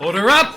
Order up!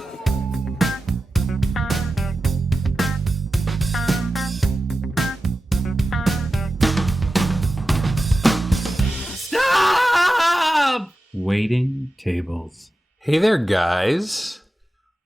Stop! Waiting tables. Hey there, guys.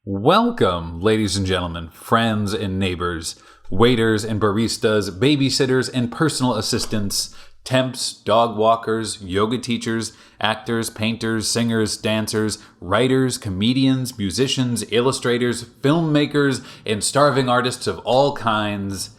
Welcome, ladies and gentlemen, friends and neighbors, waiters and baristas, babysitters and personal assistants, temps, dog walkers, yoga teachers, actors, painters, singers, dancers, writers, comedians, musicians, illustrators, filmmakers, and starving artists of all kinds.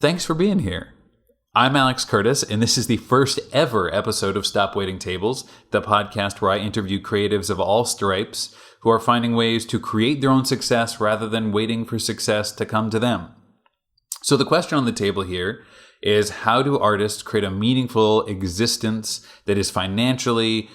Thanks for being here. I'm Alex Curtis, and this is the first ever episode of Stop Waiting Tables, the podcast where I interview creatives of all stripes who are finding ways to create their own success rather than waiting for success to come to them. So the question on the table here is, how do artists create a meaningful existence that is financially,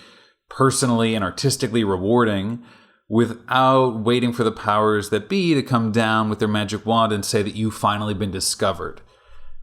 personally, and artistically rewarding without waiting for the powers that be to come down with their magic wand and say that you've finally been discovered?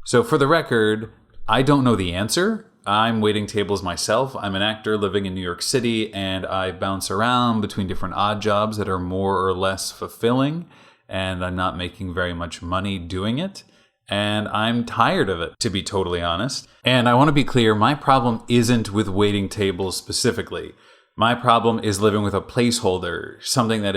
So for the record, I don't know the answer. I'm waiting tables myself. I'm an actor living in New York City, and I bounce around between different odd jobs that are more or less fulfilling, and I'm not making very much money doing it. And I'm tired of it, to be totally honest. And I want to be clear, my problem isn't with waiting tables specifically. My problem is living with a placeholder, something that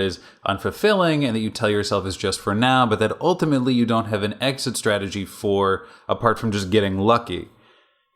is unfulfilling and that you tell yourself is just for now, but that ultimately you don't have an exit strategy for, apart from just getting lucky.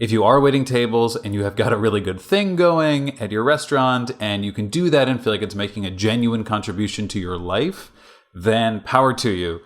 If you are waiting tables and you have got a really good thing going at your restaurant and you can do that and feel like it's making a genuine contribution to your life, then power to you.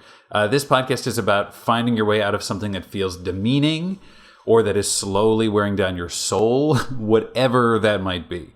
This podcast is about finding your way out of something that feels demeaning or that is slowly wearing down your soul, whatever that might be.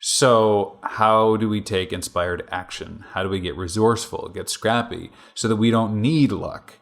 So how do we take inspired action? How do we get resourceful, get scrappy, so that we don't need luck?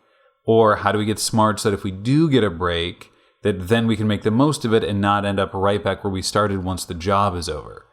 Or how do we get smart so that if we do get a break, that then we can make the most of it and not end up right back where we started once the job is over?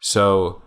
So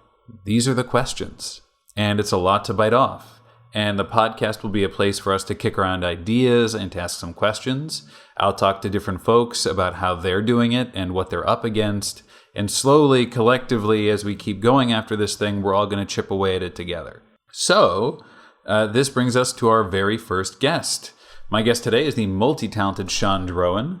these are the questions, and it's a lot to bite off. And the podcast will be a place for us to kick around ideas and to ask some questions. I'll talk to different folks about how they're doing it and what they're up against. And slowly, collectively, as we keep going after this thing, we're all going to chip away at it together. So this brings us to our very first guest. My guest today is the multi-talented Drohan Drohan.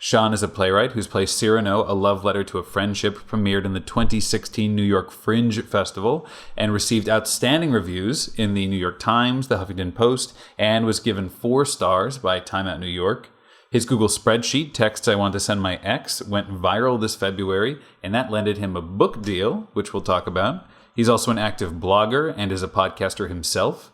Sean is a playwright whose play Cyrano, A Love Letter to a Friendship, premiered in the 2016 New York Fringe Festival and received outstanding reviews in the New York Times, the Huffington Post, and was given 4 stars by Time Out New York. His Google spreadsheet, Texts I Want to Send My Ex, went viral this February, and that landed him a book deal, which we'll talk about. He's also an active blogger and is a podcaster himself.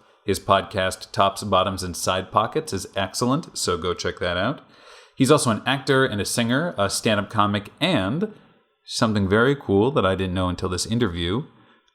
His podcast, Tops, Bottoms, and Side Pockets, is excellent, so go check that out. He's also an actor and a singer, a stand-up comic, and something very cool that I didn't know until this interview,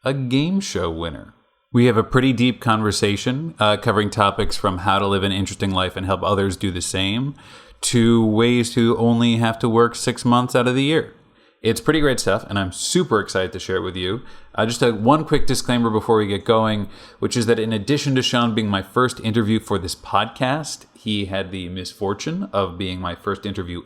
a game show winner. We have a pretty deep conversation covering topics from how to live an interesting life and help others do the same to ways to only have to work 6 months out of the year. It's pretty great stuff, and I'm super excited to share it with you. Just one quick disclaimer before we get going, which is that in addition to Sean being my first interview for this podcast, he had the misfortune of being my first interview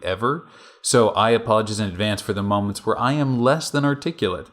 ever. So I apologize in advance for the moments where I am less than articulate.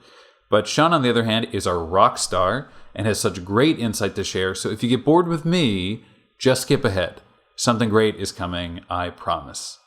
But Sean, on the other hand, is a rock star and has such great insight to share. So if you get bored with me, just skip ahead. Something great is coming, I promise.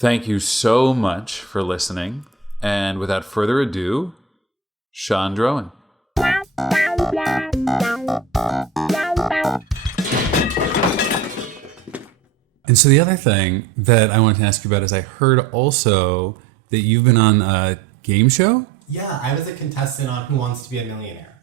Thank you so much for listening. And without further ado, Drohan Drohan. And so the other thing that I wanted to ask you about is I heard also that you've been on a game show? Yeah, I was a contestant on Who Wants to Be a Millionaire.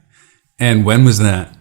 And when was that?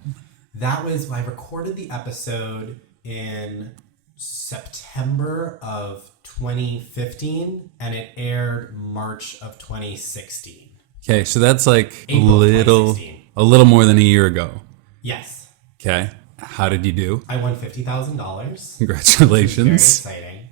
That was, I recorded the episode in September of 2015, and it aired March of 2016. Okay, so that's like a April little more than a year ago. Yes. Okay, how did you do? I won $50,000. Congratulations. Very exciting.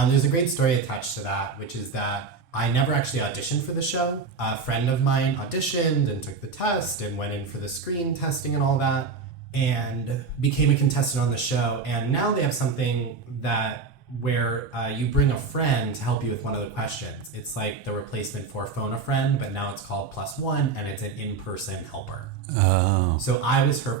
There's a great story attached to that, which is that I never actually auditioned for the show. A friend of mine auditioned and took the test and went in for the screen testing and all that, and became a contestant on the show. And now they have something that where you bring a friend to help you with one of the questions. It's like the replacement for phone a friend, but now it's called +1, and it's an in-person helper. Oh. So I was her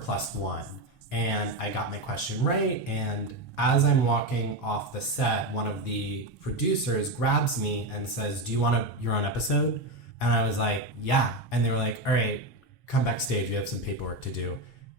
+1, and I got my question right, and as I'm walking off the set, one of the producers grabs me and says, "Do you want your own episode?" And I was like, "Yeah." And they were like, "All right, come backstage, we have some paperwork to do."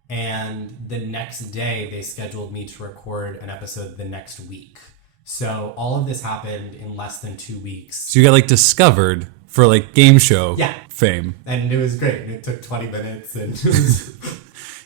And the next day, they scheduled me to record an episode the next week. So all of this happened in less than 2 weeks. So you got like discovered for like game show fame. And it was great. It took 20 minutes. And it was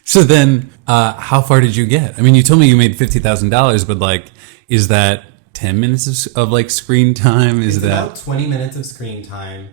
So then how far did you get? I mean, you told me you made $50,000, but like, is that 10 minutes of like screen time? Is that about 20 minutes of screen time?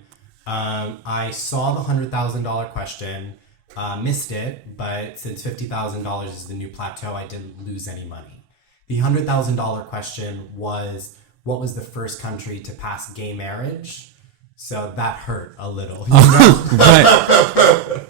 I saw the $100,000 question, missed it, but since $50,000 is the new plateau, I didn't lose any money. The $100,000 question was, what was the first country to pass gay marriage? So that hurt a little. right?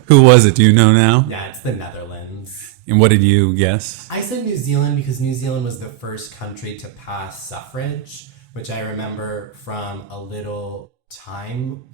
Who was it? Do you know now? Yeah, it's the Netherlands. And what did you guess? I said New Zealand because New Zealand was the first country to pass suffrage, which I remember from a little Time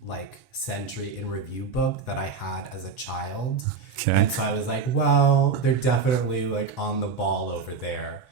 Century in Review book that I had as a child. Okay. And so I was like, well, they're definitely like on the ball over there.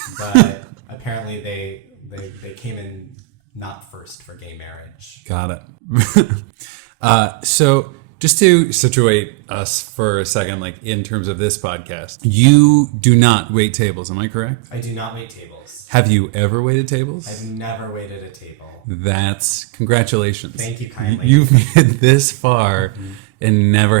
But apparently they came in not first for gay marriage. Got it. So just to situate us for a second, like in terms of this podcast, you do not wait tables. Am I correct? I do not wait tables. Have you ever waited tables? I've never waited a table. That's congratulations. Thank you kindly. You've made it this far and never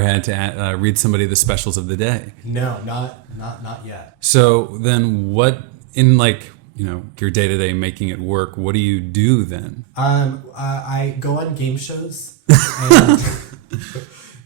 had to read somebody the specials of the day. No, not yet. So then what in your day-to-day making it work, what do you do then? I go on game shows. And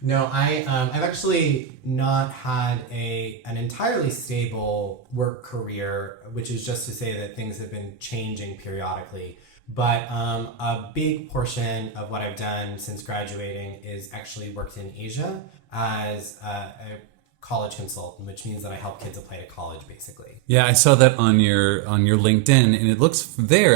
no, I've actually not had an entirely stable work career, which is just to say that things have been changing periodically. But a big portion of what I've done since graduating is actually worked in Asia as a college consultant, which means that I help kids apply to college, basically. Yeah, I saw that on your LinkedIn, and it looks there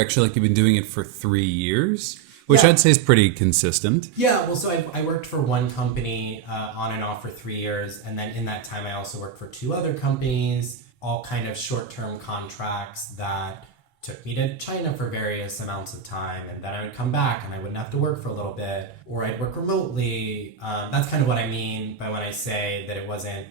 actually like you've been doing it for 3 years, which I'd say is pretty consistent. Yeah, well, so I worked for one company on and off for 3 years, and then in that time I also worked for 2 other companies, all kind of short-term contracts that took me to China for various amounts of time, and then I would come back and I wouldn't have to work for a little bit, or I'd work remotely. That's kind of what I mean by when I say that it wasn't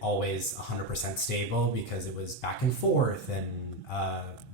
always 100% stable, because it was back and forth and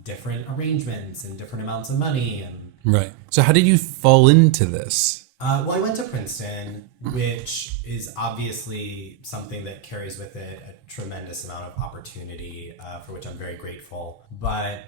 different arrangements and different amounts of money. And Right. So how did you fall into this? well, I went to Princeton, which is obviously something that carries with it a tremendous amount of opportunity, for which I'm very grateful. But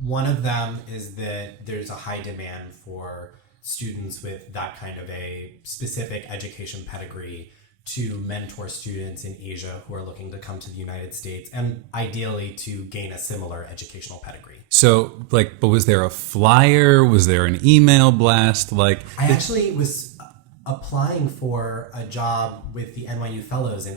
one of them is that there's a high demand for students with that kind of a specific education pedigree to mentor students in Asia who are looking to come to the United States, and ideally to gain a similar educational pedigree. So, but was there a flyer? Was there an email blast? I actually was applying for a job with the NYU Fellows in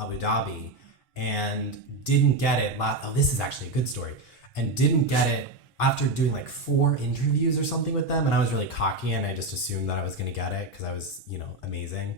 Abu Dhabi and didn't get it. This is actually a good story. And didn't get it after doing 4 interviews or something with them. And I was really cocky and I just assumed that I was going to get it because I was, amazing.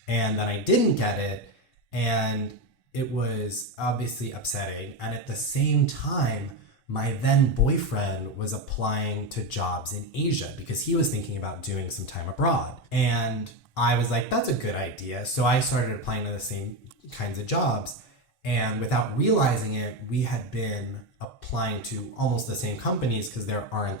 And then I didn't get it. And it was obviously upsetting. And at the same time, my then boyfriend was applying to jobs in Asia because he was thinking about doing some time abroad. And I was like, that's a good idea. So I started applying to the same kinds of jobs. And without realizing it, we had been applying to almost the same companies because there aren't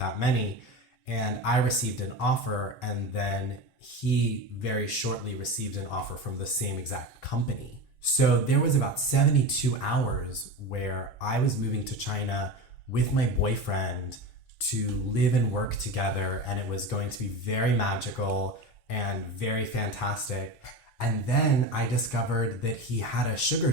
that many. And I received an offer, and then he very shortly received an offer from the same exact company. So there was about 72 hours where I was moving to China with my boyfriend to live and work together, and it was going to be very magical and very fantastic. And then I discovered that he had a sugar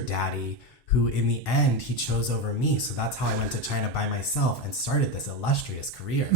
daddy who in the end he chose over me. So that's how I went to China by myself and started this illustrious career.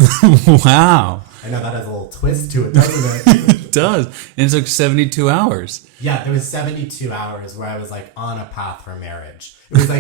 Wow. I know that has a little twist to it, doesn't it? It does. And it took 72 hours. Yeah, there was 72 hours where I was on a path for marriage. It was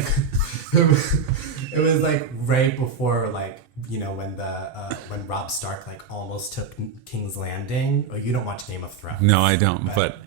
it was right before when Robb Stark like almost took King's Landing. Oh, you don't watch Game of Thrones. No, I don't. But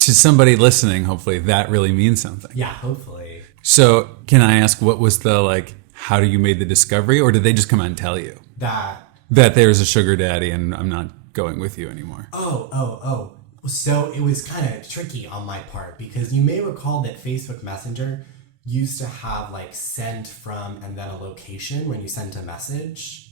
to somebody listening, hopefully that really means something. Yeah, hopefully. So can I ask, what was the like? How you made the discovery, or did they just come out and tell you That there's a sugar daddy and I'm not going with you anymore? Oh. So it was kind of tricky on my part because you may recall that Facebook Messenger used to have like sent from and then a location when you sent a message.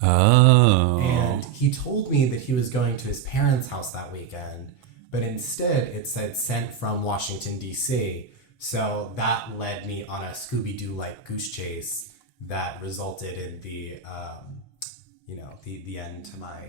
Oh. And he told me that he was going to his parents' house that weekend, but instead it said sent from Washington, D.C. So that led me on a Scooby-Doo-like goose chase that resulted in the end to my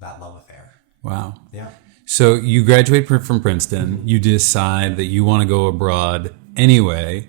that love affair. Wow. Yeah. So you graduate from Princeton. You decide that you want to go abroad anyway,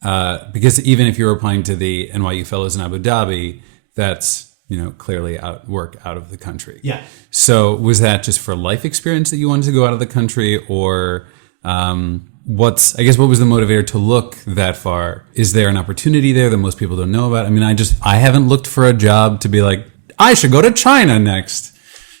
because even if you're applying to the NYU Fellows in Abu Dhabi, that's clearly work out of the country. Yeah. So was that just for life experience that you wanted to go out of the country, or what was the motivator to look that far? Is there an opportunity there that most people don't know about? I mean, I haven't looked for a job to be like, I should go to China next.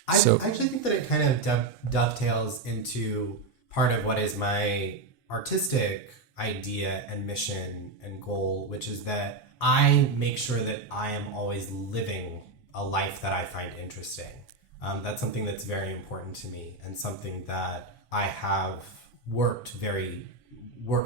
I actually think that it kind of dovetails into part of what is my artistic idea and mission and goal, which is that I make sure that I am always living a life that I find interesting. That's something that's very important to me and something that I have worked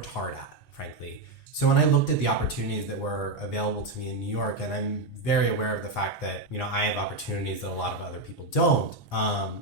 hard at, frankly. So when I looked at the opportunities that were available to me in New York, and I'm very aware of the fact that, I have opportunities that a lot of other people don't,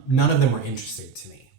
none of them were interesting to me,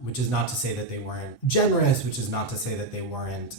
which is not to say that they weren't generous, which is not to say that they weren't,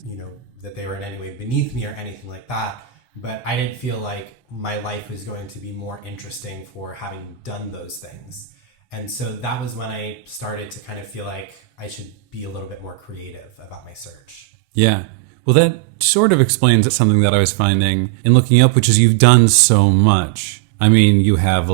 that they were in any way beneath me or anything like that. But I didn't feel like my life was going to be more interesting for having done those things. And so that was when I started to kind of feel like I should be a little bit more creative about my search. Yeah. Well, that sort of explains something that I was finding in looking up, which is you've done so much. I mean, you have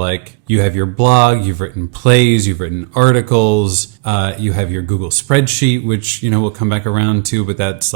your blog, you've written plays, you've written articles, you have your Google spreadsheet, which, we'll come back around to, but that's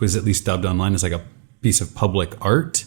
was at least dubbed online as like a piece of public art.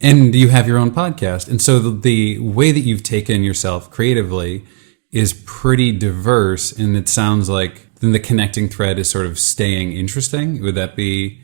And you have your own podcast. And so the way that you've taken yourself creatively is pretty diverse. And it sounds like then the connecting thread is sort of staying interesting. Would that be...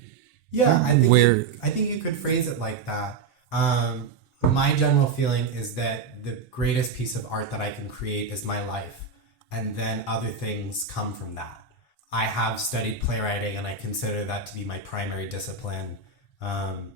Yeah, I think you could phrase it like that. My general feeling is that the greatest piece of art that I can create is my life, and then other things come from that. I have studied playwriting, and I consider that to be my primary discipline,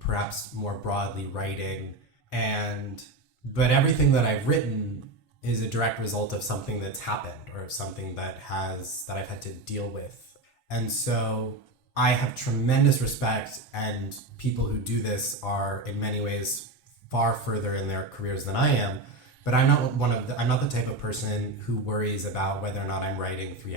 perhaps more broadly writing. But everything that I've written is a direct result of something that's happened or something that I've had to deal with. And so I have tremendous respect, and people who do this are in many ways far further in their careers than I am. But I'm not the type of person who worries about whether or not I'm writing 3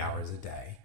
hours a day.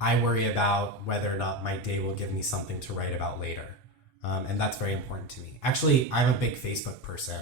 I worry about whether or not my day will give me something to write about later. And that's very important to me. Actually, I'm a big Facebook person,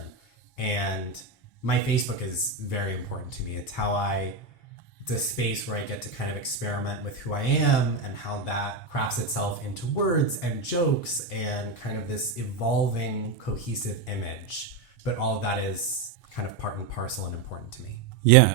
and my Facebook is very important to me. It's the space where I get to kind of experiment with who I am and how that crafts itself into words and jokes and kind of this evolving, cohesive image. But all of that is kind of part and parcel and important to me. Yeah.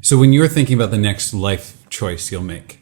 So when you're thinking about the next life choice you'll make,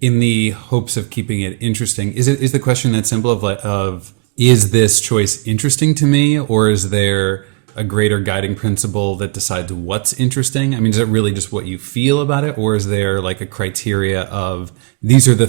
in the hopes of keeping it interesting, is the question that simple of is this choice interesting to me, or is there a greater guiding principle that decides what's interesting? I mean, is it really just what you feel about it, or is there like a criteria of these are the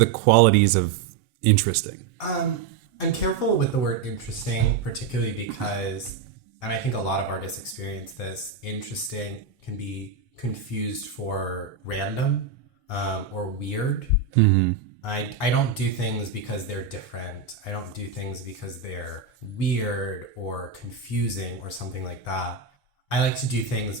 qualities of interesting? I'm careful with the word interesting, particularly because, and I think a lot of artists experience this, interesting can be confused for random or weird. Mm-hmm. I don't do things because they're different. I don't do things because they're weird or confusing or something like that. I like to do things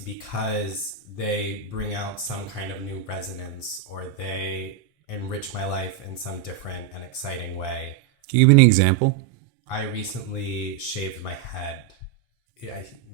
because they bring out some kind of new resonance, or they enrich my life in some different and exciting way. Can you give me an example? I recently shaved my head.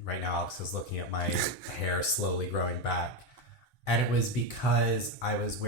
Right now Alex is looking at my hair slowly growing back. And it was because I was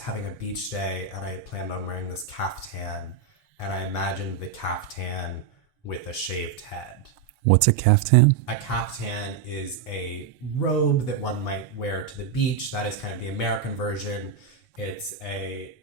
having a beach day, and I planned on wearing this caftan, and I imagined the caftan with a shaved head. What's a caftan? A caftan is a robe that one might wear to the beach. That is kind of the American version. It's a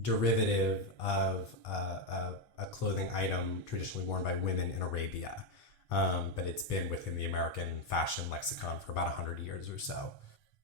derivative of a clothing item traditionally worn by women in Arabia. But it's been within the American fashion lexicon for about 100 years or so.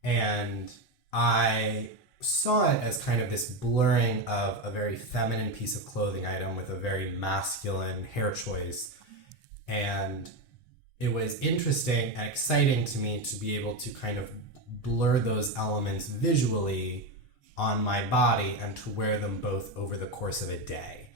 And I saw it as kind of this blurring of a very feminine piece of clothing item with a very masculine hair choice. And it was interesting and exciting to me to be able to kind of blur those elements visually on my body and to wear them both over the course of a day.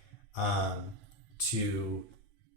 To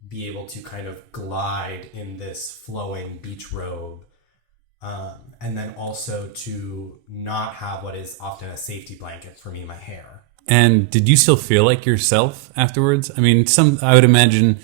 be able to kind of glide in this flowing beach robe. And then also to not have what is often a safety blanket for me, my hair. And did you still feel like yourself afterwards? I mean, I would imagine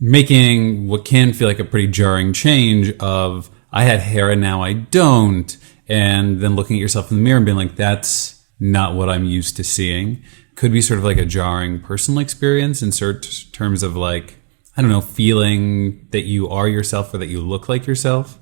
making what can feel like a pretty jarring change of I had hair and now I don't, and then looking at yourself in the mirror and being like, that's not what I'm used to seeing, could be sort of like a jarring personal experience in certain terms of like, I don't know, feeling that you are yourself or that you look like yourself.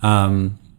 I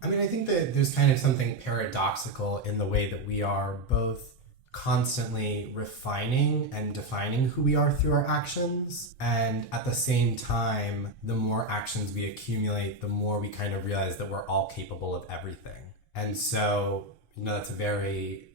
mean, I think that there's kind of something paradoxical in the way that we are both constantly refining and defining who we are through our actions. And at the same time, the more actions we accumulate, the more we kind of realize that we're all capable of everything. And so, that's a very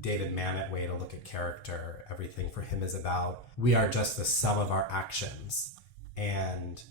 David Mamet way to look at character. Everything for him is about, we are just the sum of our actions. And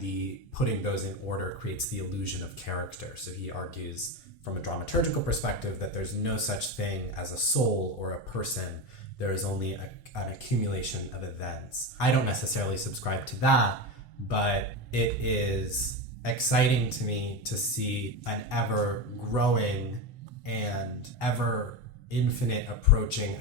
the putting those in order creates the illusion of character. So he argues from a dramaturgical perspective that there's no such thing as a soul or a person. There is only an accumulation of events. I don't necessarily subscribe to that, but it is exciting to me to see an ever growing and ever infinite approaching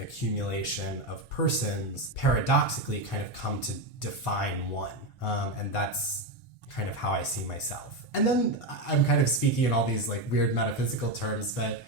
accumulation of persons paradoxically kind of come to define one. And that's kind of how I see myself. And then I'm kind of speaking in all these like weird metaphysical terms, but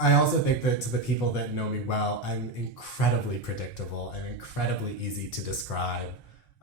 I also think that to the people that know me well, I'm incredibly predictable and incredibly easy to describe.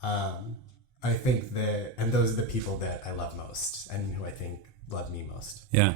I think that, and those are the people that I love most and who I think love me most. Yeah.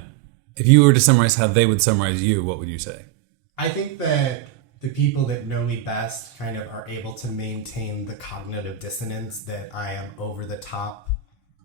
If you were to summarize how they would summarize you, what would you say? I think that the people that know me best kind of are able to maintain the cognitive dissonance that I am over the top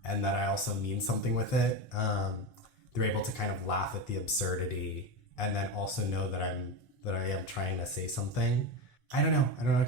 and that I also mean something with it. They're able to kind of laugh at the absurdity and then also know that I am trying to say something. I don't know. I don't know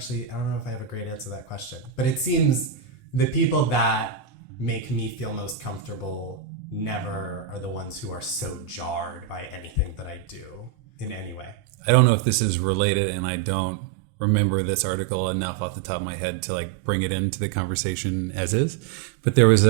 if I have a great answer to that question. But it seems the people that make me feel most comfortable never are the ones who are so jarred by anything that I do in any way. I don't know if this is related, and I don't remember this article enough off the top of my head to like bring it into the conversation as is. But there was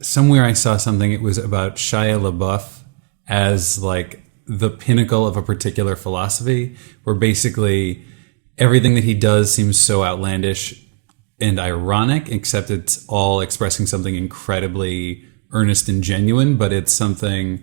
somewhere I saw something. It was about Shia LaBeouf as like the pinnacle of a particular philosophy, where basically everything that he does seems so outlandish and ironic, except it's all expressing something incredibly earnest and genuine. But it's something,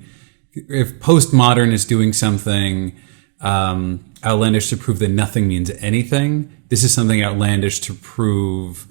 if postmodern is doing something outlandish to prove that nothing means anything, this is something outlandish to prove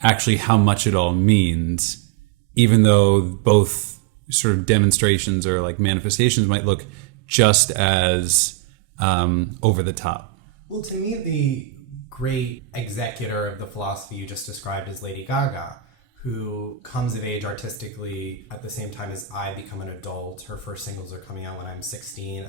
actually how much it all means, even though both sort of demonstrations or like manifestations might look just as over the top. Well, to me, the great executor of the philosophy you just described is Lady Gaga, who comes of age artistically at the same time as I become an adult. Her first singles are coming out when I'm 16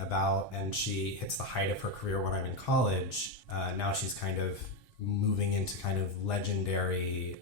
and she hits the height of her career when I'm in college. Now she's kind of moving into kind of legendary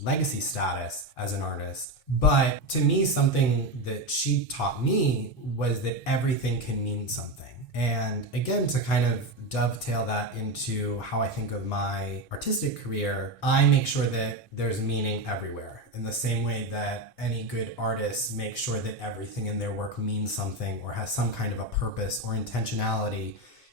legacy status as an artist. But to me, something that she taught me was that everything can mean something. And again, to kind of dovetail that into how I think of my artistic career, I make sure that there's meaning everywhere. In the same way that any good artists make sure that everything in their work means something or has some kind of a purpose or intentionality,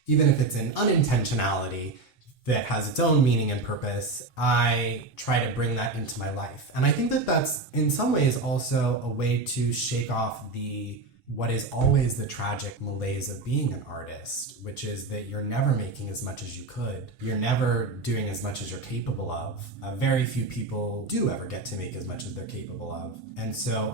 even if it's an unintentionality that has its own meaning and purpose, I try to bring that into my life. And I think that that's in some ways also a way to shake off the what is always the tragic malaise of being an artist, which is that you're never making as much as you could. You're never doing as much as you're capable of. Very few people do ever get to make as much as they're capable of. And so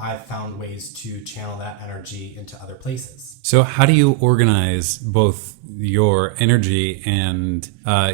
I've found ways to channel that energy into other places. So how do you organize both your energy and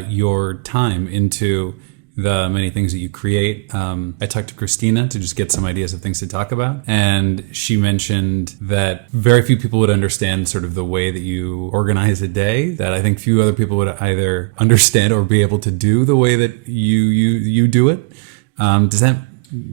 your time into the many things that you create? I talked to Christina to just get some ideas of things to talk about. And she mentioned that very few people would understand sort of the way that you organize a day, that I think few other people would either understand or be able to do the way that you do it. Does that...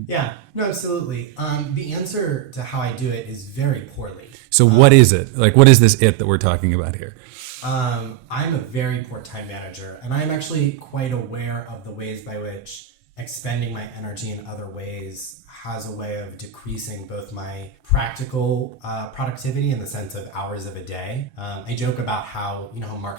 Yeah, no, absolutely. The answer to how I do it is very poorly. So what is it? Like, what is this it that we're talking about here? I'm a very poor time manager, and I'm actually quite aware of the ways by which expending my energy in other ways has a way of decreasing both my practical productivity in the sense of hours of a day. I joke about how, you know, Mark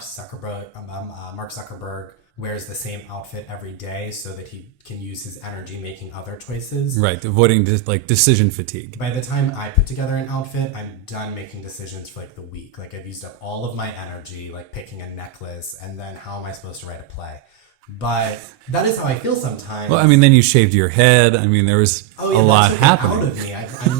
Zuckerberg wears the same outfit every day so that he can use his energy making other choices. Right, avoiding decision fatigue. By the time I put together an outfit, I'm done making decisions for like the week. Like I've used up all of my energy, like picking a necklace, and then how am I supposed to write a play? But that is how I feel sometimes. Well, I mean, then you shaved your head. I mean, there was a lot happening. Out of me.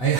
I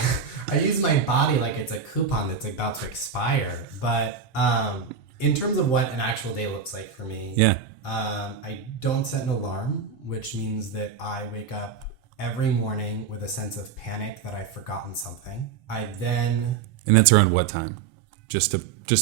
use my body like it's a coupon that's about to expire. But in terms of what an actual day looks like for me, I don't set an alarm, which means that I wake up every morning with a sense of panic that I've forgotten something. And that's around what time? Just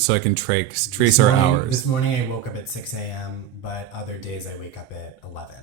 so I can trace our hours. This morning I woke up at 6 a.m., but other days I wake up at 11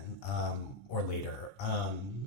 or later.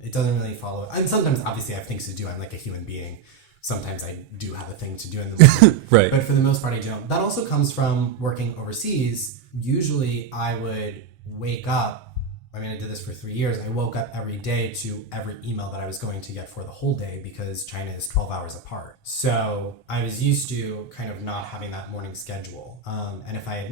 It doesn't really follow. And sometimes, obviously, I have things to do. I'm like a human being. Sometimes I do have a thing to do in the morning. Right. But for the most part, I don't. That also comes from working overseas. Usually I would wake up. I mean, I did this for 3 years. I woke up every day to every email that I was going to get for the whole day because China is 12 hours apart. So I was used to kind of not having that morning schedule. And if I had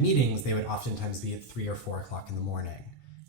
meetings, they would oftentimes be at 3 or 4 o'clock in the morning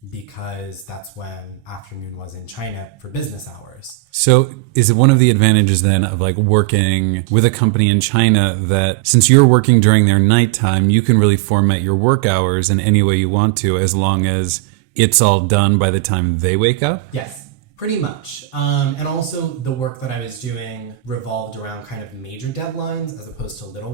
because that's when afternoon was in China for business hours. So is it one of the advantages then of like working with a company in China that since you're working during their nighttime, you can really format your work hours in any way you want to as long as it's all done by the time they wake up? Yes, pretty much. And also the work that I was doing revolved around kind of major deadlines as opposed to little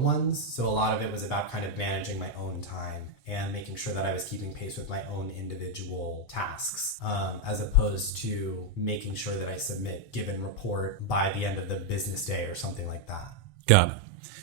ones. So a lot of it was about kind of managing my own time and making sure that I was keeping pace with my own individual tasks, as opposed to making sure that I submit given report by the end of the business day or something like that. Got it.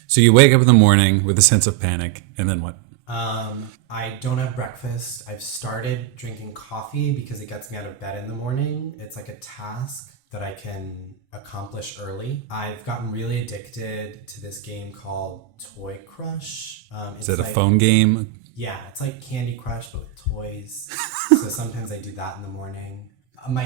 So you wake up in the morning with a sense of panic, and then what? I don't have breakfast. I've started drinking coffee because it gets me out of bed in the morning. It's like a task that I can accomplish early. I've gotten really addicted to this game called Toy Crush. Is it a phone game? Yeah, it's like Candy Crush, but with toys. So sometimes I do that in the morning. My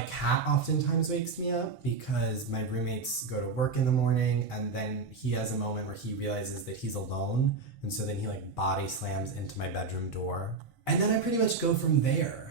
cat oftentimes wakes me up because my roommates go to work in the morning and then he has a moment where he realizes that he's alone. And so then he like body slams into my bedroom door. And then I pretty much go from there.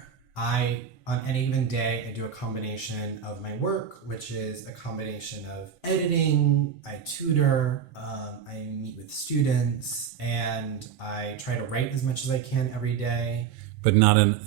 On any given day, I do a combination of my work, which is a combination of editing, I tutor, I meet with students, and I try to write as much as I can every day. But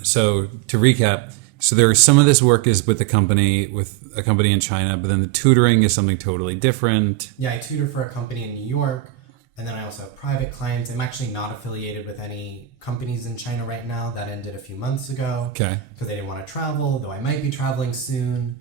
so to recap, so there is some of this work is with a company in China, but then the tutoring is something totally different. Yeah, I tutor for a company in New York. And then I also have private clients. I'm actually not affiliated with any companies in China right now. That ended a few months ago. Okay. Because I didn't want to travel, though I might be traveling soon.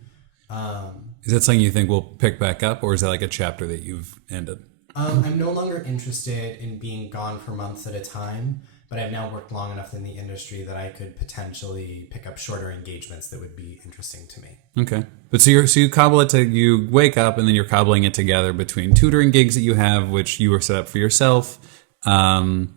Is that something you think will pick back up, or is that like a chapter that you've ended? I'm no longer interested in being gone for months at a time, but I've now worked long enough in the industry that I could potentially pick up shorter engagements that would be interesting to me. Okay. But so you cobble it you wake up and then you're cobbling it together between tutoring gigs that you have, which you were set up for yourself. Sorry,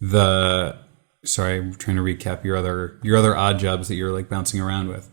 I'm trying to recap your other odd jobs that you're like bouncing around with.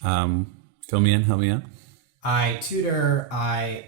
Fill me in, help me out. I tutor, I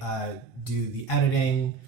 do the editing.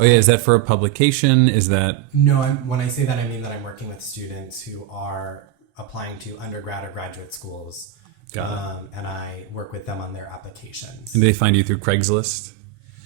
Is that for a publication? Is that... No, when I say that, I mean that I'm working with students who are applying to undergrad or graduate schools. Got it. And I work with them on their applications. And do they find you through Craigslist?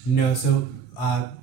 No, so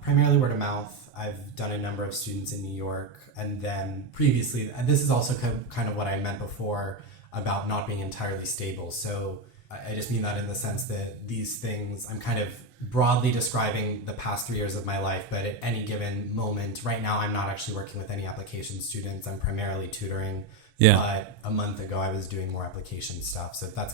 primarily word of mouth. I've done a number of students in New York, and then previously, and this is also kind of what I meant before about not being entirely stable. So I just mean that in the sense that these things, I'm kind of broadly describing the past 3 years of my life, but at any given moment, right now I'm not actually working with any application students. I'm primarily tutoring. Yeah. But a month ago I was doing more application stuff. So that's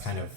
kind of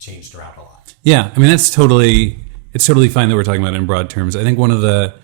changed around a lot. Yeah. I mean, it's totally fine that we're talking about it in broad terms. I think one of the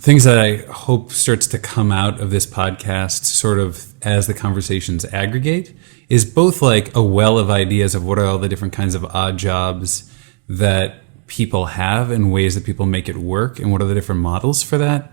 things that I hope starts to come out of this podcast sort of as the conversations aggregate is both like a well of ideas of what are all the different kinds of odd jobs that people have and ways that people make it work and what are the different models for that.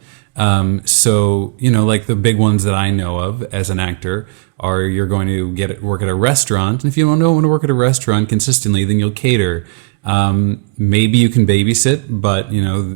So, like the big ones that I know of as an actor are you're going to work at a restaurant. And if you don't want to work at a restaurant consistently, then you'll cater. Maybe you can babysit, but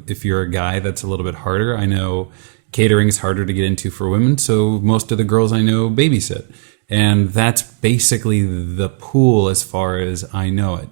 if you're a guy, that's a little bit harder. I know catering is harder to get into for women. So most of the girls I know babysit. And that's basically the pool as far as I know it.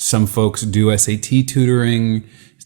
Some folks do SAT tutoring,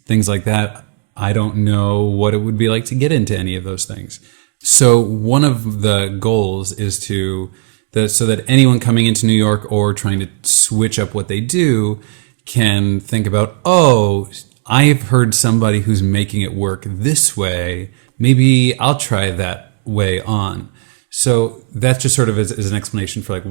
things like that. I don't know what it would be like to get into any of those things. So one of the goals is so that anyone coming into New York or trying to switch up what they do can think about, oh, I've heard somebody who's making it work this way. Maybe I'll try that way on. So that's just sort of as an explanation for like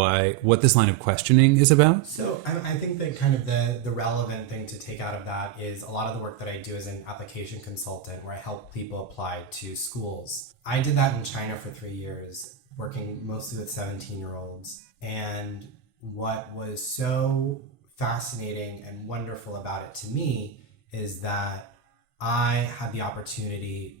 what this line of questioning is about. So I think that kind of the relevant thing to take out of that is a lot of the work that I do as an application consultant where I help people apply to schools. I did that in China for 3 years, working mostly with 17-year-olds. And what was so fascinating and wonderful about it to me is that I had the opportunity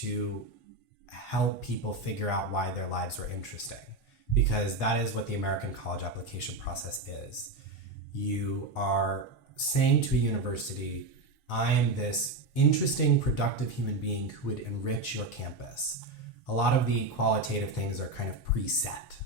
to help people figure out why their lives were interesting, because that is what the American college application process is. You are saying to a university, I am this interesting, productive human being who would enrich your campus. A lot of the qualitative things are kind of preset,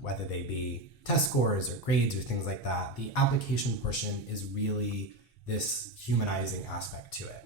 whether they be test scores or grades or things like that. The application portion is really this humanizing aspect to it.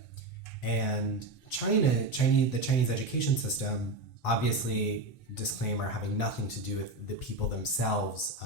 And the Chinese education system, obviously, disclaimer, having nothing to do with the people themselves,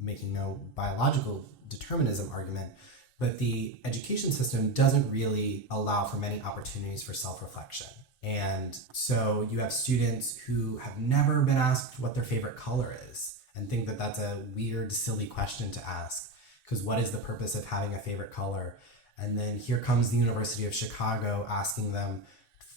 making no biological determinism argument, but the education system doesn't really allow for many opportunities for self-reflection. And so you have students who have never been asked what their favorite color is and think that that's a weird, silly question to ask, because what is the purpose of having a favorite color? And then here comes the University of Chicago asking them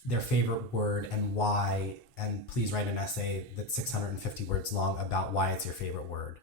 their favorite word and why, and please write an essay that's 650 words long about why it's your favorite word.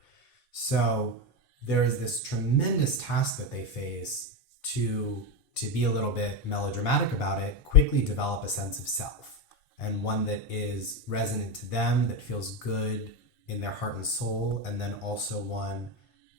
So there is this tremendous task that they face to be a little bit melodramatic about it, quickly develop a sense of self, and one that is resonant to them, that feels good in their heart and soul, and then also one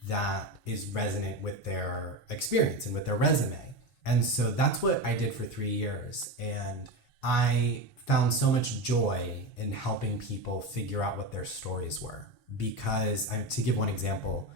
that is resonant with their experience and with their resume. And so that's what I did for 3 years. And I found so much joy in helping people figure out what their stories were. Because, to give one example,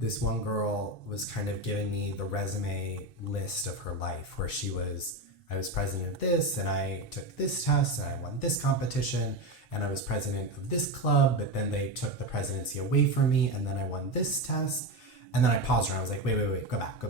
this one girl was kind of giving me the resume list of her life, where I was president of this, and I took this test, and I won this competition, and I was president of this club, but then they took the presidency away from me, and then I won this test. And then I paused her, and I was like, wait, go back.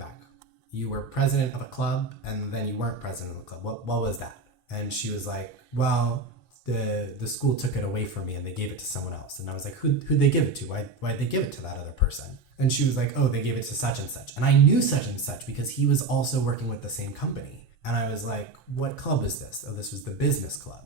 You were president of a club, and then you weren't president of the club. What was that? And she was like, well, the school took it away from me, and they gave it to someone else. And I was like, who'd they give it to? Why'd they give it to that other person? And she was like, oh, they gave it to such and such. And I knew such and such because he was also working with the same company. And I was like, what club is this? Oh, this was the business club.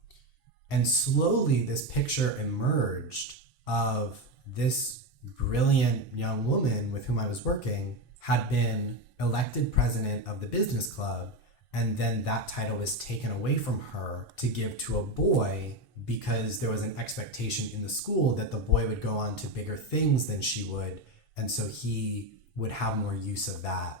And slowly this picture emerged of this brilliant young woman with whom I was working had been elected president of the business club, and then that title was taken away from her to give to a boy because there was an expectation in the school that the boy would go on to bigger things than she would, and so he would have more use of that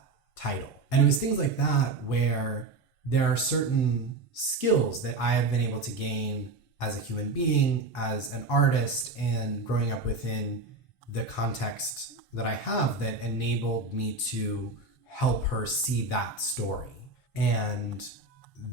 title. And it was things like that where there are certain skills that I have been able to gain as a human being, as an artist, and growing up within the context that I have that enabled me to help her see that story. And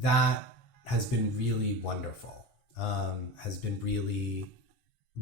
that has been really wonderful, has been really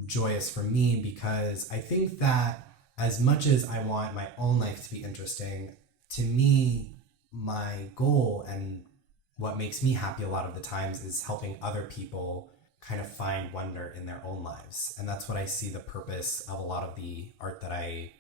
joyous for me, because I think that as much as I want my own life to be interesting, to me, my goal and what makes me happy a lot of the times is helping other people kind of find wonder in their own lives. And that's what I see the purpose of a lot of the art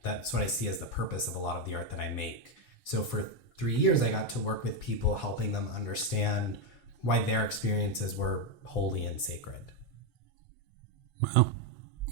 that's what I see as the purpose of a lot of the art that I make. So for 3 years, I got to work with people, helping them understand why their experiences were holy and sacred. Wow.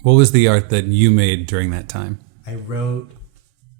What was the art that you made during that time? I wrote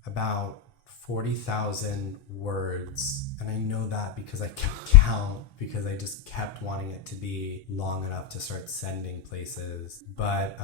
about 40,000 words, and I know that because I can count, because I just kept wanting it to be long enough to start sending places. But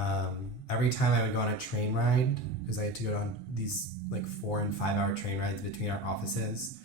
every time I would go on a train ride, because I had to go on these like 4 and 5 hour train rides between our offices,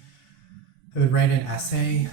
I would write an essay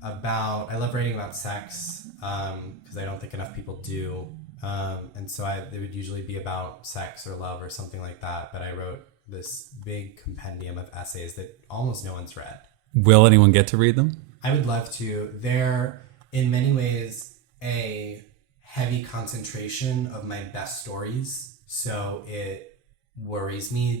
about, I love writing about sex, because I don't think enough people do. And so it would usually be about sex or love or something like that. But I wrote this big compendium of essays that almost no one's read. Will anyone get to read them? I would love to. They're, in many ways, a heavy concentration of my best stories. So it worries me,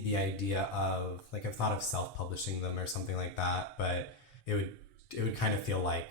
the idea of, like, I've thought of self-publishing them or something like that, but it would kind of feel like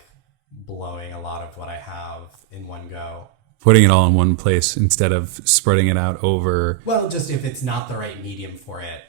blowing a lot of what I have in one go. Putting it all in one place instead of spreading it out over... Well, just if it's not the right medium for it,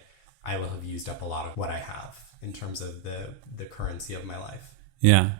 I will have used up a lot of what I have in terms of the currency of my life. Yeah.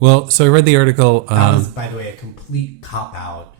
Well, so I read the article... That was, by the way, a complete cop-out.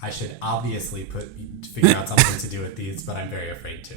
I should obviously figure out something to do with these, but I'm very afraid to.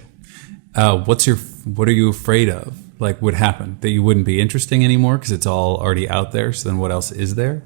What are you afraid of? Like, what happened? That you wouldn't be interesting anymore because it's all already out there, so then what else is there?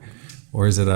Or is it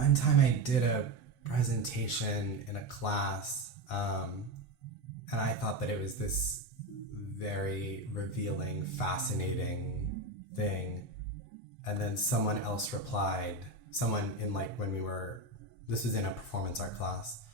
One time I did a presentation in a class, and I thought that it was this very revealing, fascinating thing. And then someone else replied, someone in this was in a performance art class.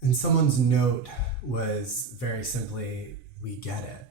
And someone's note was very simply, "We get it."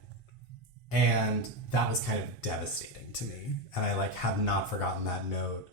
And that was kind of devastating to me. And I have not forgotten that note.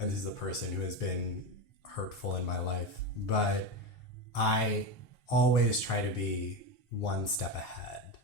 And this is a person who has been hurtful in my life, but I always try to be one step ahead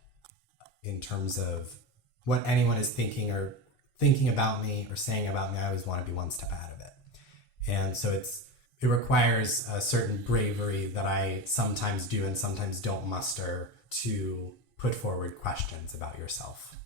in terms of what anyone is thinking about me or saying about me. I always want to be one step ahead of it. And so it requires a certain bravery that I sometimes do and sometimes don't muster to put forward questions about yourself.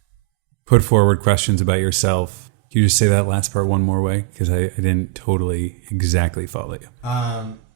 Put forward questions about yourself. Can you just say that last part one more way? Because I didn't totally exactly follow you.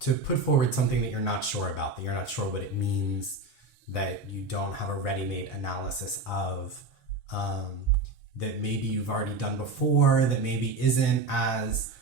To put forward something that you're not sure about, that you're not sure what it means, that you don't have a ready-made analysis of, that maybe you've already done before, that maybe isn't as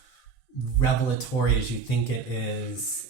revelatory as you think it is.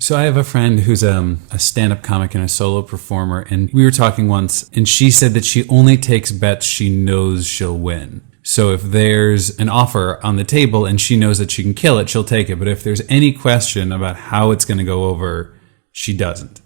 So I have a friend who's a stand-up comic and a solo performer, and we were talking once, and she said that she only takes bets she knows she'll win. So if there's an offer on the table and she knows that she can kill it, she'll take it. But if there's any question about how it's going to go over, she doesn't.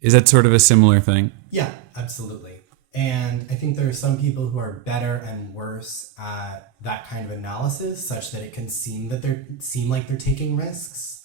Is that sort of a similar thing? Yeah, absolutely. And I think there are some people who are better and worse at that kind of analysis, such that it can seem like they're taking risks.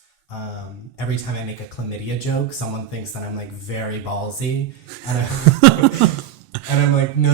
Every time I make a chlamydia joke, someone thinks that I'm very ballsy, and I'm like, no.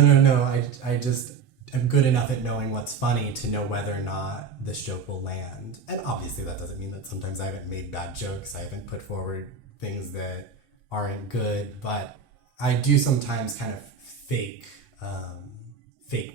I'm good enough at knowing what's funny to know whether or not this joke will land. And obviously that doesn't mean that sometimes I haven't made bad jokes. I haven't put forward things that aren't good, but I do sometimes kind of fake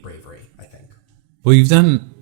bravery, I think. Well, you've done,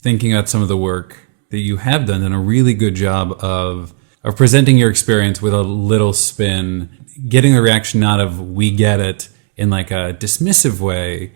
thinking about some of the work that you have done a really good job of presenting your experience with a little spin, getting the reaction not of "we get it" in a dismissive way,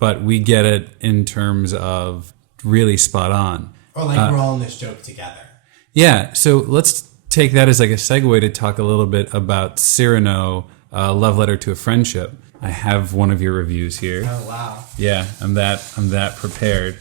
but we get it in terms of really spot on. Or we're all in this joke together. Yeah, so let's take that as a segue to talk a little bit about Cyrano, Love Letter to a Friendship. I have one of your reviews here. Oh, wow. Yeah, I'm that prepared.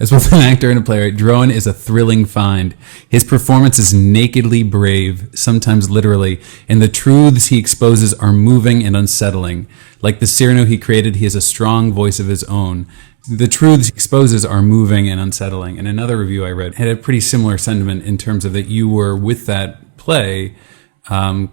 As both an actor and a playwright, Drohan is a thrilling find. His performance is nakedly brave, sometimes literally, and the truths he exposes are moving and unsettling. Like the Cyrano he created, he has a strong voice of his own. The truths he exposes are moving and unsettling. And another review I read had a pretty similar sentiment in terms of that you were, with that play,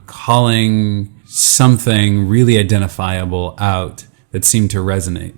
calling something really identifiable out that seemed to resonate.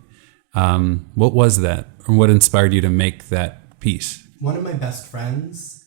What was that? Or what inspired you to make that piece? One of my best friends,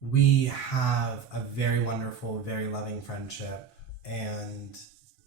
we have a very wonderful, very loving friendship. And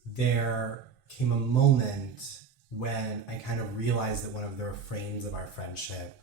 there came a moment when I kind of realized that one of the refrains of our friendship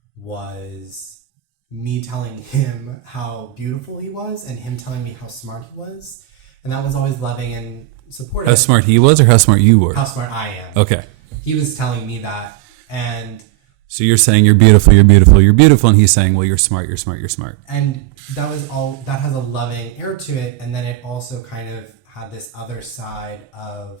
was me telling him how beautiful he was and him telling me how smart he was. And that was always loving and supportive. How smart he was or how smart you were? How smart I am. Okay. He was telling me that. And so you're saying you're beautiful, you're beautiful, you're beautiful. And he's saying, well, you're smart, you're smart, you're smart. And that was all, that has a loving air to it. And then it also kind of had this other side of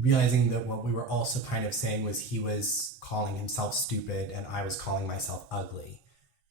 realizing that what we were also kind of saying was he was calling himself stupid and I was calling myself ugly.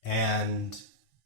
And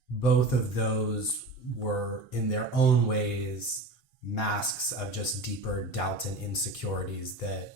both of those were in their own ways masks of just deeper doubts and insecurities that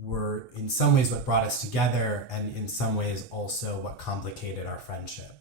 were in some ways what brought us together and in some ways also what complicated our friendship.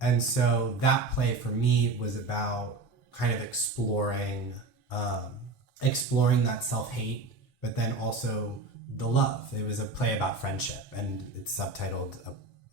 And so that play for me was about kind of exploring that self-hate, but then also the love. It was a play about friendship, and it's subtitled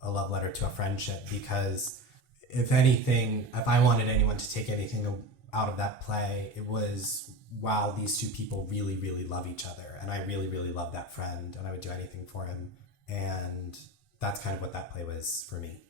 a love letter to a friendship, because if anything, if I wanted anyone to take anything out of that play, it was, wow, these two people really, really love each other. And I really, really love that friend and I would do anything for him. And that's kind of what that play was for me.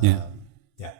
Yeah. Yeah.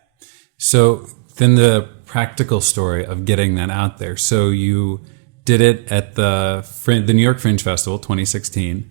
So then the practical story of getting that out there. So you did it at the New York Fringe Festival 2016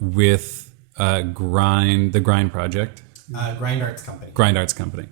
with the Grind Project. Grind Arts Company. Grind Arts Company.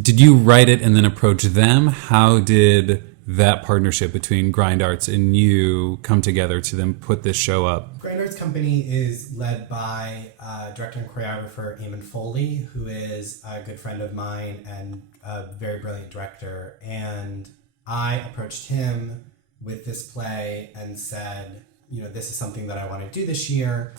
Did you write it and then approach them? How did that partnership between Grind Arts and you come together to then put this show up? Grind Arts Company is led by director and choreographer Eamon Foley, who is a good friend of mine and a very brilliant director. And I approached him with this play and said, this is something that I want to do this year.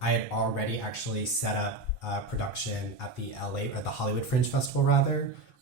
I had already actually set up production at the Hollywood Fringe Festival,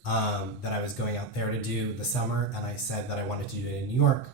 that I was going out there to do the summer, and I said that I wanted to do it in New York.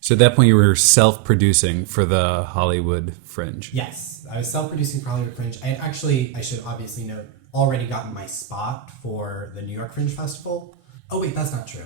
So at that point you were self-producing for the Hollywood Fringe? Yes, I was self-producing for Hollywood Fringe. I had actually, I should obviously note, already gotten my spot for the New York Fringe Festival. Oh wait, that's not true.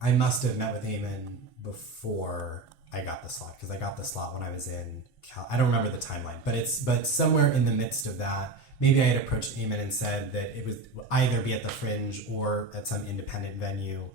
I must have met with Eamon before I got the slot, because I got the slot when I was in I don't remember the timeline, but somewhere in the midst of that, maybe I had approached Eamon and said that it would either be at the Fringe or at some independent venue.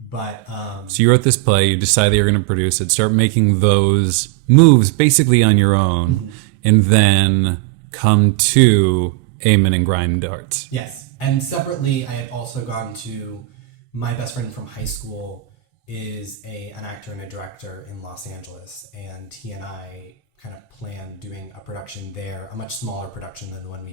But so you wrote this play, you decided you're going to produce it, start making those moves basically on your own, and then come to Eamon and Grind Arts. Yes, and separately, I had also gone to my best friend from high school is an actor and a director in Los Angeles, and he and I kind of planned doing a production there, a much smaller production than the one we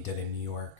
did in New York,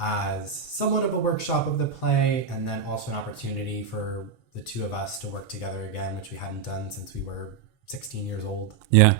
as somewhat of a workshop of the play, and then also an opportunity for the two of us to work together again, which we hadn't done since we were 16 years old. Yeah.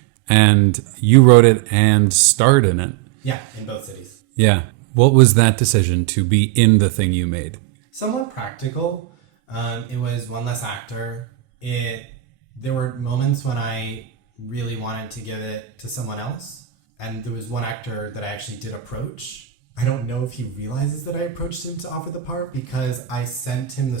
And you wrote it and starred in it. Yeah, in both cities. Yeah. What was that decision to be in the thing you made? Somewhat practical. It was one less actor. There were moments when I really wanted to give it to someone else. And there was one actor that I actually did approach. I don't know if he realizes that I approached him to offer the part, because I sent him the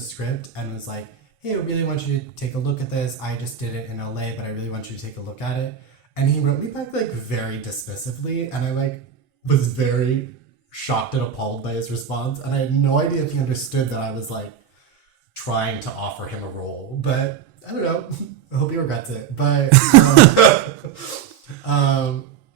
script and was like, hey, I really want you to take a look at this. I just did it in LA, but I really want you to take a look at it. And he wrote me back very dismissively. And I was very shocked and appalled by his response. And I had no idea if he understood that I was trying to offer him a role, but I don't know. I hope he regrets it. But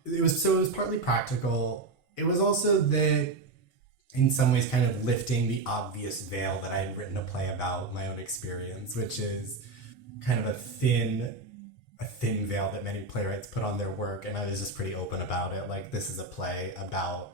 it was partly practical. It was also that in some ways kind of lifting the obvious veil that I had written a play about my own experience, which is kind of a thin veil that many playwrights put on their work. And I was just pretty open about it. This is a play about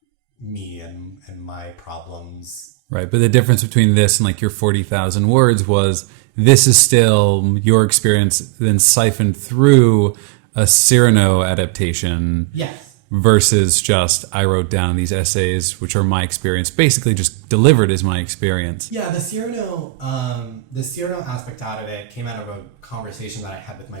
me and my problems. Right. But the difference between this and like your 40,000 words was this is still your experience then siphoned through a Cyrano adaptation. Yes. Versus just I wrote down these essays, which are my experience, basically just delivered as my experience. Yeah, the Cyrano aspect out of it came out of a conversation that I had with my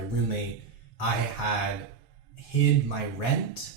roommate. I had hidden my rent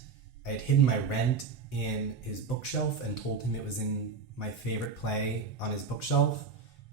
in his bookshelf and told him it was in my favorite play on his bookshelf,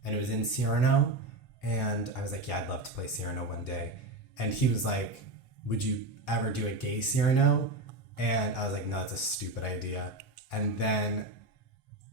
and it was in Cyrano. And I was like, yeah, I'd love to play Cyrano one day. And he was like, would you ever do a gay Cyrano? And I was like, no, it's a stupid idea. And then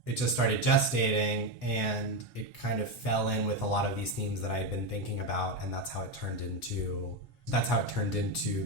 it just started gestating, and it kind of fell in with a lot of these themes that I had been thinking about, and that's how it turned into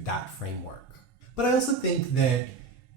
that framework. But I also think that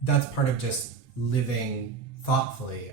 that's part of just living thoughtfully,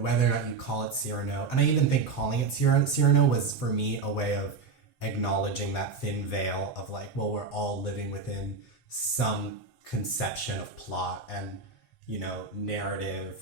whether or not you call it Cyrano. And I even think calling it Cyrano was for me a way of acknowledging that thin veil of like, well, we're all living within some conception of plot and narrative,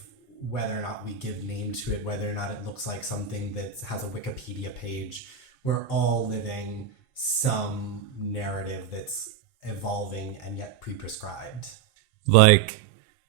whether or not we give name to it, whether or not it looks like something that has a Wikipedia page. We're all living some narrative that's evolving and yet pre-prescribed. Like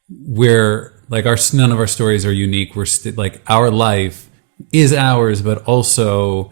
we're like none of our stories are unique. We're like our life is ours, but also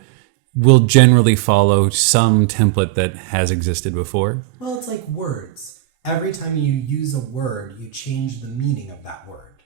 will generally follow some template that has existed before. Well, it's like words. Every time you use a word, you change the meaning of that word.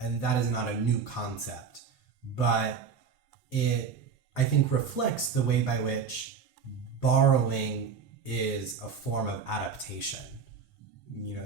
And that is not a new concept, but it, I think, reflects the way by which borrowing is a form of adaptation.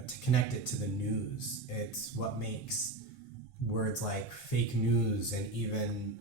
To connect it to the news, it's what makes words like fake news, and even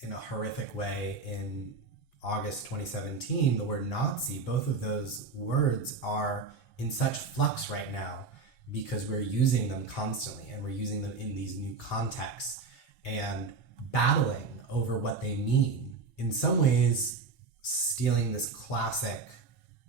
in a horrific way in August 2017, the word Nazi, both of those words are in such flux right now because we're using them constantly, and we're using them in these new contexts and battling over what they mean. In some ways, stealing this classic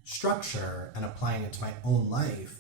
structure and applying it to my own life,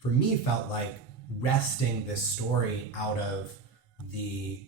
for me, felt like wresting this story out of the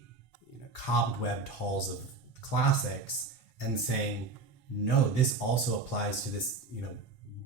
cobwebbed halls of classics and saying, no, this also applies to this,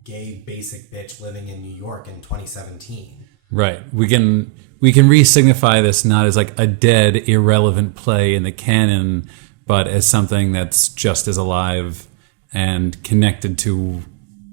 gay basic bitch living in New York in 2017. Right. We can re-signify this not as like a dead, irrelevant play in the canon, but as something that's just as alive and connected to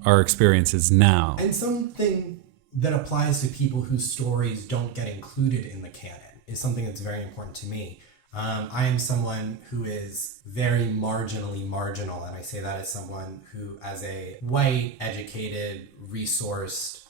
our experiences now. And something that applies to people whose stories don't get included in the canon is something that's very important to me. I am someone who is very marginally marginal, and I say that as someone who, as a white, educated, resourced,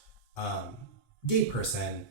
gay person,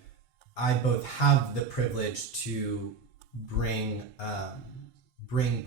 I both have the privilege to bring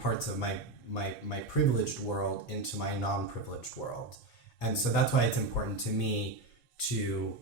parts of my privileged world into my non-privileged world. And so that's why it's important to me to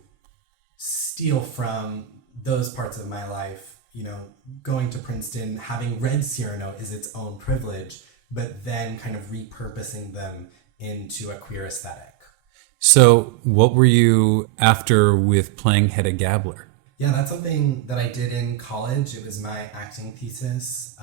steal from those parts of my life. Going to Princeton, having read Cyrano is its own privilege, but then kind of repurposing them into a queer aesthetic. So what were you after with playing Hedda Gabler? Yeah, that's something that I did in college. It was my acting thesis.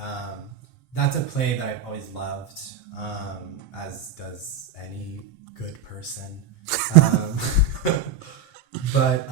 That's a play that I've always loved, as does any good person. But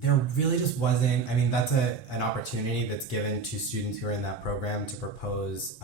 there really just wasn't, that's an opportunity that's given to students who are in that program to propose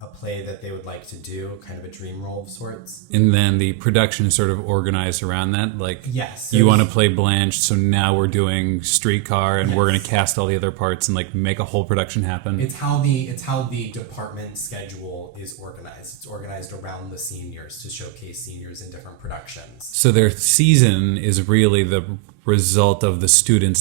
a play that they would like to do, kind of a dream role of sorts. And then the production is sort of organized around that? Like, yes. You want to play Blanche, so now we're doing Streetcar, and we're going to cast all the other parts and like make a whole production happen. It's how the department schedule is organized. It's organized around the seniors to showcase seniors in different productions. So their season is really the result of the students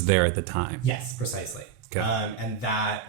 there at the time. Yes, precisely. Okay. And that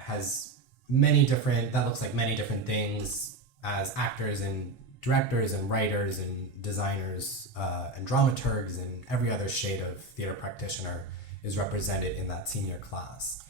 looks like many different things as actors and directors and writers and designers and dramaturgs, and every other shade of theater practitioner is represented in that senior class.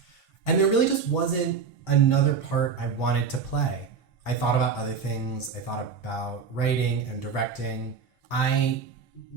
And there really just wasn't another part I wanted to play. I thought about other things. I thought about writing and directing. I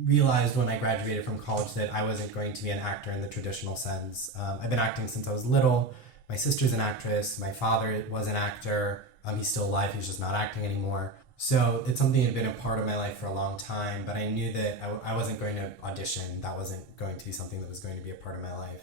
realized when I graduated from college that I wasn't going to be an actor in the traditional sense. I've been acting since I was little, my sister's an actress. My father was an actor. He's still alive. He's just not acting anymore. So it's something that had been a part of my life for a long time, but I knew that I wasn't going to audition. That wasn't going to be something that was going to be a part of my life.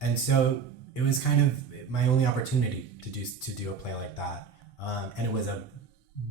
And so it was kind of my only opportunity to do a play like that. And it was a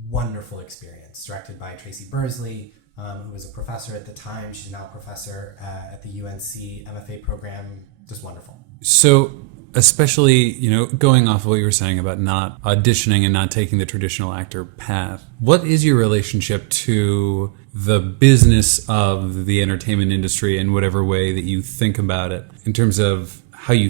wonderful experience, directed by Tracy Bursley, who was a professor at the time. She's now a professor at the UNC MFA program. Just wonderful. So, especially, going off of what you were saying about not auditioning and not taking the traditional actor path, what is your relationship to the business of the entertainment industry in whatever way that you think about it, in terms of how you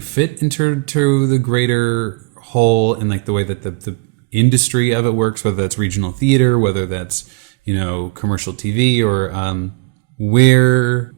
fit into the greater whole, and like the way that the industry of it works, whether that's regional theater, whether that's commercial TV, or where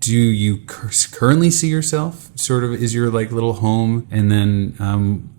do you currently see yourself? Sort of is your like little home, and then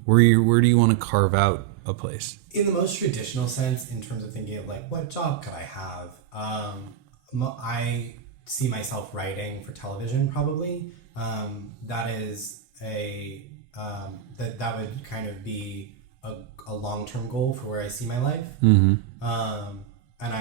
where do you want to carve out a place? In the most traditional sense, in terms of thinking of like what job could I have, I see myself writing for television probably. That is that would kind of be a long-term goal for where I see my life. Mm-hmm. And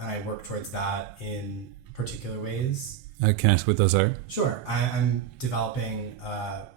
I work towards that in particular ways. Can I ask what those are? Sure. I'm developing a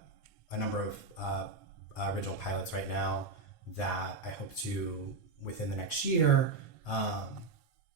number of original pilots right now that I hope to, within the next year,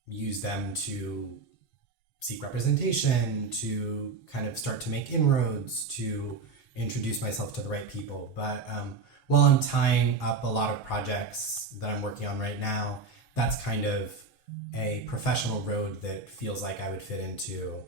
use them to seek representation, to kind of start to make inroads, to introduce myself to the right people. But while I'm tying up a lot of projects that I'm working on right now, that's kind of a professional road that feels like I would fit into.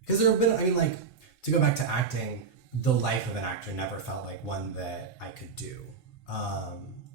Because there have been, to go back to acting, the life of an actor never felt like one that I could do.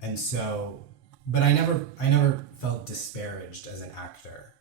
And so, but I never felt disparaged as an actor.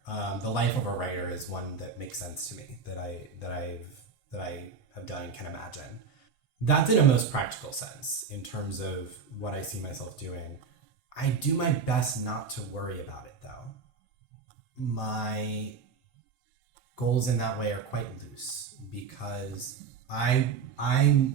The life of a writer is one that makes sense to me, that I have done and can imagine. That's in a most practical sense in terms of what I see myself doing. I do my best not to worry about it, though. My goals in that way are quite loose because I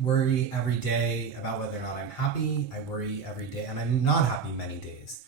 worry every day about whether or not I'm happy. I worry every day, and I'm not happy many days.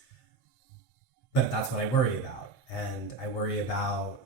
But that's what I worry about. And I worry about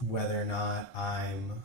whether or not I'm,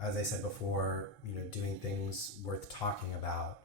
as I said before, doing things worth talking about,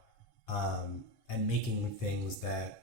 and making things that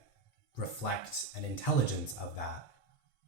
reflect an intelligence of that.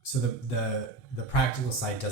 So the practical side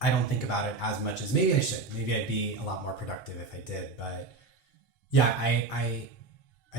I don't think about it as much as maybe I should. Maybe I'd be a lot more productive if I did. But yeah, I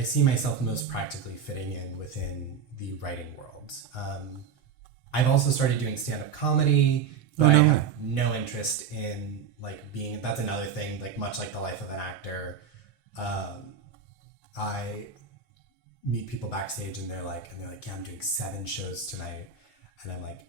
see myself most practically fitting in within the writing world. I've also started doing stand-up comedy, but I have no interest in being, that's another thing, much like the life of an actor. I meet people backstage and they're like, yeah, I'm doing 7 shows tonight. And I'm like,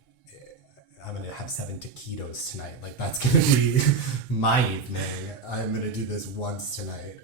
I'm going to have 7 taquitos tonight. That's going to be my evening. I'm going to do this once tonight.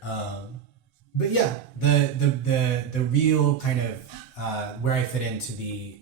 But yeah, the real kind of where I fit into the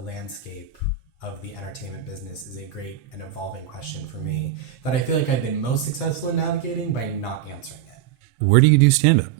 landscape of the entertainment business is a great and evolving question for me that I feel like I've been most successful in navigating by not answering it. Where do you do stand-up?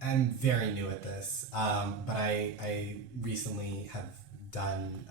I'm very new at this, but I recently have done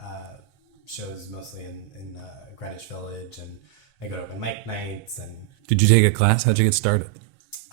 shows mostly in Greenwich Village, and I go to open mic nights. And did you take a class? How'd you get started?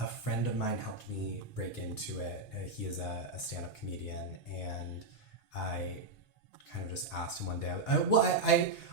A friend of mine helped me break into it. He is a stand-up comedian, and I kind of just asked him one day.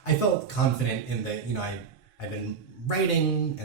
I felt confident in that. I've been writing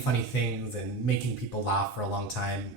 funny things and making people laugh for a long time.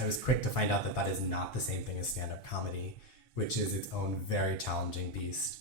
I was quick to find out that is not the same thing as stand-up comedy, which is its own very challenging beast.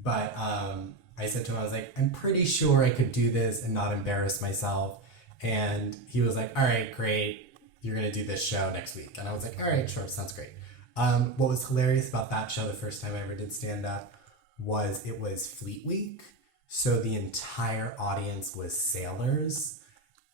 But I said to him, I was like, I'm pretty sure I could do this and not embarrass myself. And he was like, all right, great. You're going to do this show next week. And I was like, all right, sure, sounds great. What was hilarious about that show, the first time I ever did stand-up, was it was Fleet Week. So the entire audience was sailors.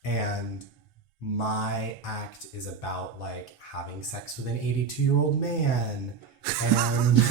And my act is about having sex with an 82-year-old man, and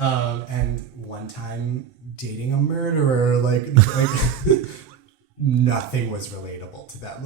and one time dating a murderer, nothing was relatable to them.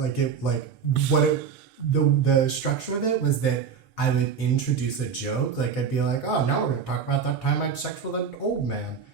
The structure of it was that I would introduce a joke. Like, I'd be like, oh, now we're going to talk about that time I had sex with an old man.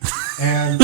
And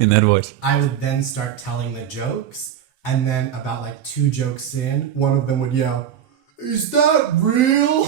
in that voice. I would then start telling the jokes. And then about like 2 jokes in, one of them would yell, is that real?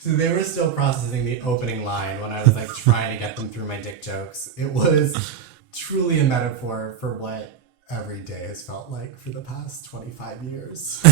So they were still processing the opening line when I was like trying to get them through my dick jokes. It was truly a metaphor for what every day has felt like for the past 25 years.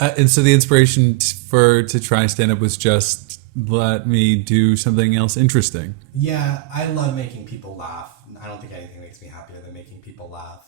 And so the inspiration to try stand-up was just, let me do something else interesting. Yeah, I love making people laugh. I don't think anything makes me happier than making people laugh.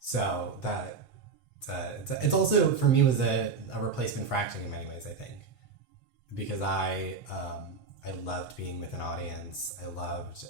So that it's also, for me, was a replacement for acting in many ways, I think. Because I loved being with an audience. I loved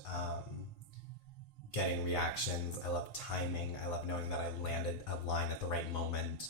getting reactions. I loved timing. I loved knowing that I landed a line at the right moment.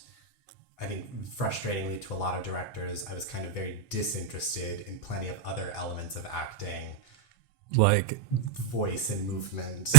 I think, frustratingly to a lot of directors, I was kind of very disinterested in plenty of other elements of acting. Like? Voice and movement.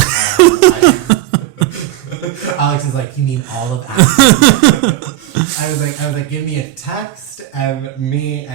Alex is like, you mean all of acting? I was like, give me a text and let me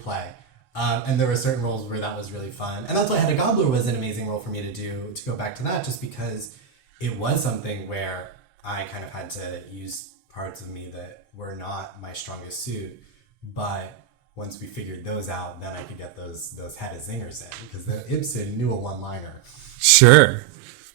play. And there were certain roles where that was really fun. And that's why Hedda Gabler was an amazing role for me to do, to go back to that, just because it was something where I kind of had to use parts of me that were not my strongest suit. But once we figured those out, then I could get those Hedda zingers in, because then Ibsen knew a one-liner. Sure.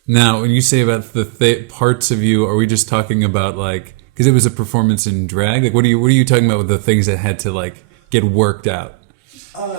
Now, when you say about the parts of you, are we just talking about like, because it was a performance in drag? Like, what are you talking about with the things that had to like get worked out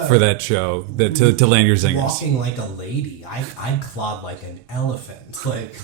for that show to land your zingers? Walking like a lady. I clawed like an elephant. Like,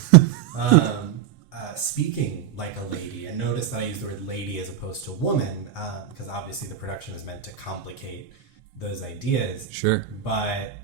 speaking like a lady. And notice that I use the word lady as opposed to woman, because obviously the production is meant to complicate those ideas. Sure. But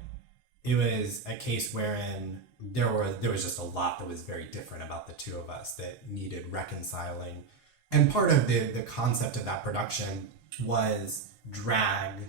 it was a case wherein there was just a lot that was very different about the two of us that needed reconciling. And part of the concept of that production was drag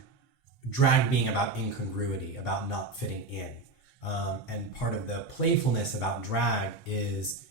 being about incongruity, about not fitting in. And part of the playfulness about drag is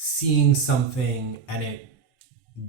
seeing something and it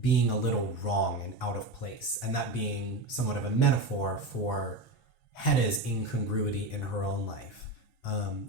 being a little wrong and out of place, and that being somewhat of a metaphor for Hedda's incongruity in her own life.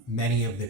Many of the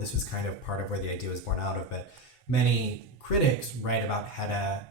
this was kind of part of where the idea was born out of, but many critics write about Hedda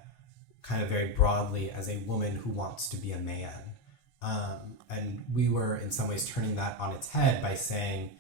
kind of very broadly as a woman who wants to be a man. And we were in some ways turning that on its head by saying,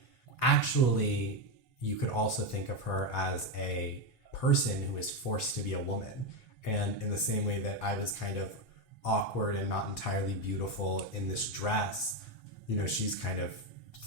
actually, you could also think of her as a person who is forced to be a woman. And in the same way that I was kind of awkward and not entirely beautiful in this dress, she's kind of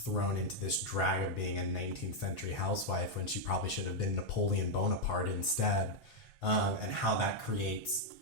thrown into this drag of being a 19th century housewife when she probably should have been Napoleon Bonaparte instead, and how that creates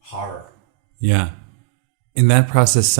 horror. Yeah. And that process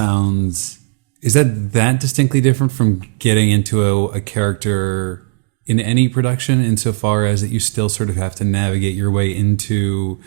is that distinctly different from getting into a character in any production, insofar as that you still sort of have to navigate your way into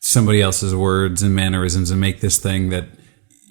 somebody else's words and mannerisms and make this thing that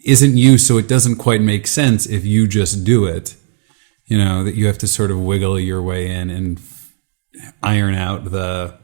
isn't you, so it doesn't quite make sense if you just do it. That you have to sort of wiggle your way in and iron out the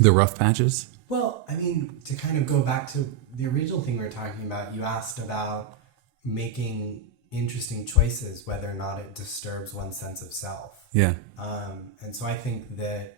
rough patches. Well, I mean, to kind of go back to the original thing we were talking about, you asked about making interesting choices, whether or not it disturbs one's sense of self. Yeah. And so I think that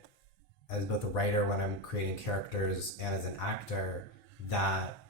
as both a writer, when I'm creating characters, and as an actor, that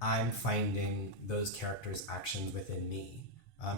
I'm finding those characters' actions within me.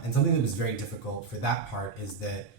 And something that was very difficult for that part is that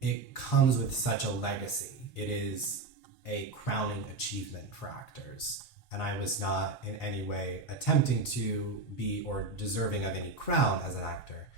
it comes with such a legacy. It is a crowning achievement for actors. And I was not in any way attempting to be or deserving of any crown as an actor.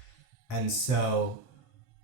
And so,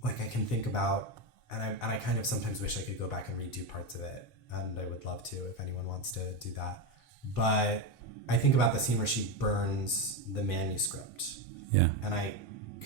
like, I can think about, and I kind of sometimes wish I could go back and redo parts of it. And I would love to if anyone wants to do that. But I think about the scene where she burns the manuscript. Yeah. And I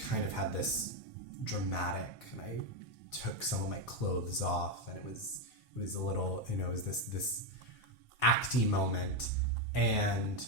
kind of had this dramatic, and I took some of my clothes off, and it was a little, it was this acty moment. And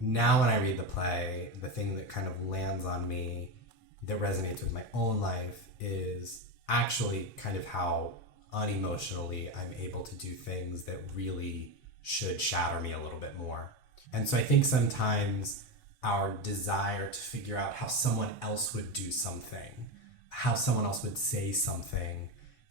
now when I read the play, the thing that kind of lands on me that resonates with my own life is actually kind of how unemotionally, I'm able to do things that really should shatter me a little bit more. And so I think sometimes our desire to figure out how someone else would do something, how someone else would say something,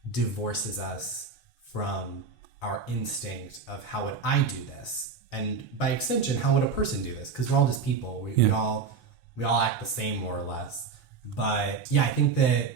divorces us from our instinct of how would I do this? And by extension, how would a person do this? Because we're all just people. We all act the same, more or less. But yeah, I think that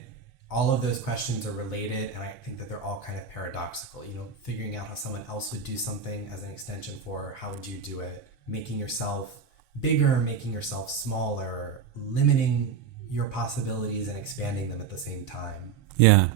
all of those questions are related, and I think that they're all kind of paradoxical. Figuring out how someone else would do something as an extension for how would you do it, making yourself bigger, making yourself smaller, limiting your possibilities and expanding them at the same time. Yeah.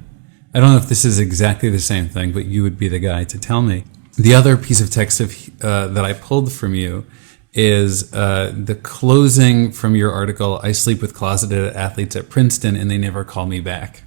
I don't know if this is exactly the same thing, but you would be the guy to tell me. The other piece of text that I pulled from you is the closing from your article, I sleep with closeted athletes at Princeton and they never call me back.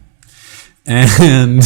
And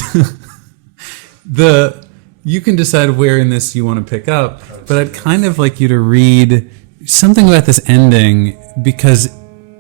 you can decide where in this you want to pick up, but I'd kind of like you to read something about this ending, because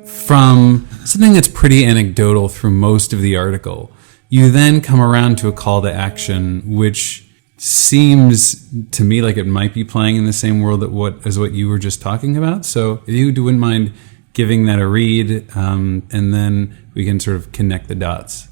from something that's pretty anecdotal through most of the article, you then come around to a call to action, which seems to me like it might be playing in the same world as what you were just talking about. So if you wouldn't mind giving that a read, and then we can sort of connect the dots.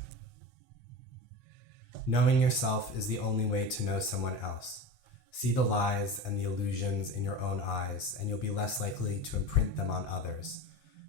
Knowing yourself is the only way to know someone else. See the lies and the illusions in your own eyes, and you'll be less likely to imprint them on others.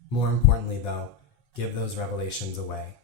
More importantly, though, give those revelations away.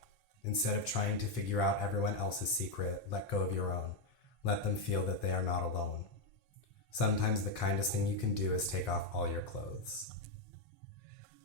Instead of trying to figure out everyone else's secret, let go of your own. Let them feel that they are not alone. Sometimes the kindest thing you can do is take off all your clothes.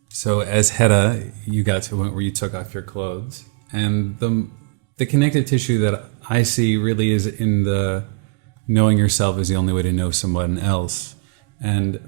So as Hedda, you got to a point where you took off your clothes, and the connective tissue that I see really is in the knowing yourself is the only way to know someone else. And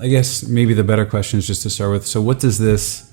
I guess maybe the better question is just to start with, so what does this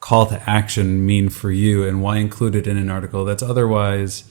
call to action mean for you, and why include it in an article that's otherwise,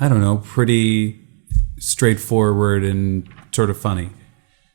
I don't know, pretty straightforward and sort of funny?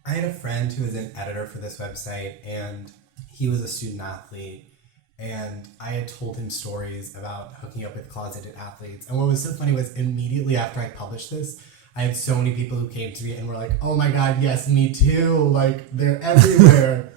I had a friend who was an editor for this website, and he was a student athlete, and I had told him stories about hooking up with closeted athletes. And what was so funny was immediately after I published this, I had so many people who came to me and were like, oh my God, yes, me too. Like, they're everywhere,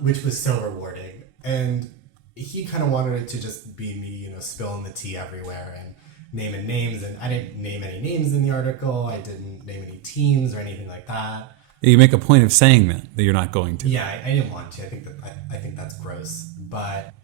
which was so rewarding. And he kind of wanted it to just be me, spilling the tea everywhere and naming names. And I didn't name any names in the article. I didn't name any teams or anything like that. You make a point of saying that you're not going to. Yeah, I didn't want to. I think that's gross. But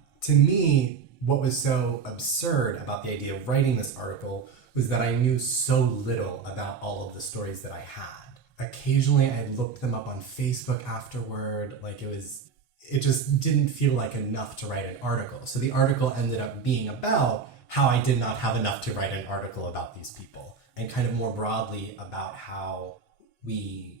to me, what was so absurd about the idea of writing this article was that I knew so little about all of the stories that I had. Occasionally, I looked them up on Facebook afterward. Like, it just didn't feel like enough to write an article. So the article ended up being about how I did not have enough to write an article about these people, and kind of more broadly about how we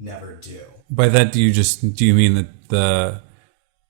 never do. By that, do you mean that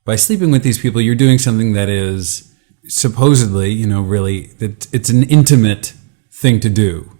by sleeping with these people, you're doing something that is supposedly, really, that it's an intimate thing to do,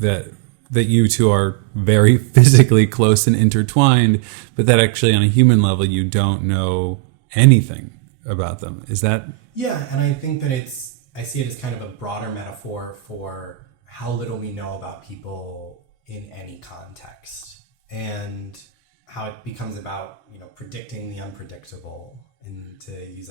that you two are very physically close and intertwined, but that actually on a human level, you don't know anything about them. Is that? Yeah, and I think that I see it as kind of a broader metaphor for how little we know about people in any context, and how it becomes about, predicting the unpredictable, and to use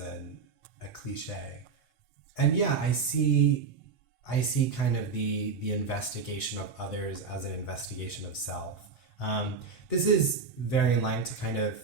a cliche. And yeah, I see kind of the investigation of others as an investigation of self. This is very in line to kind of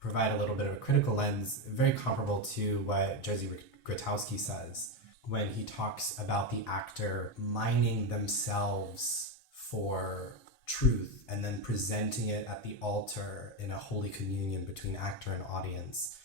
provide a little bit of a critical lens, very comparable to what Jerzy Grotowski says when he talks about the actor mining themselves for truth and then presenting it at the altar in a holy communion between actor and audience,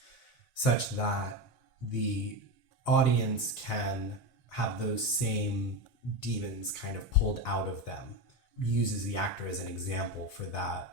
such that the audience can have those same demons kind of pulled out of them. He uses the actor as an example for that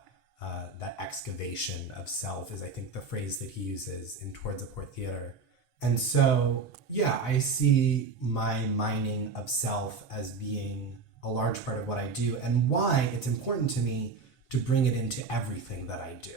excavation of self is, I think, the phrase that he uses in Towards a Poor Theater. And so, yeah, I see my mining of self as being a large part of what I do, and why it's important to me to bring it into everything that I do.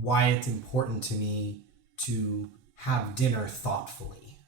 Why it's important to me to have dinner thoughtfully,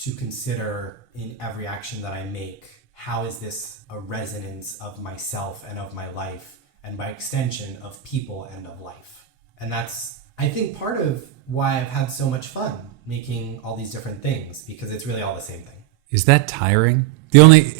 to consider in every action that I make, how is this a resonance of myself and of my life, and by extension of people and of life. And that's, I think, part of why I've had so much fun making all these different things, because it's really all the same thing. Is that tiring? The only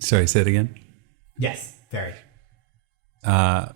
sorry, say it again. Yes, very.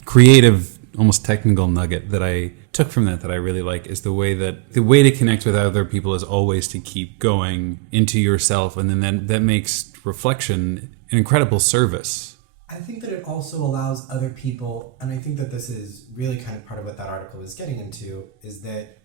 Creative, almost technical nugget that I took from that I really like is the way to connect with other people is always to keep going into yourself, and then that makes reflection an incredible service. I think that it also allows other people, and I think that this is really kind of part of what that article was getting into, is that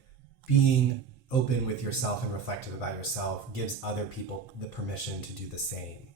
being open with yourself and reflective about yourself gives other people the permission to do the same.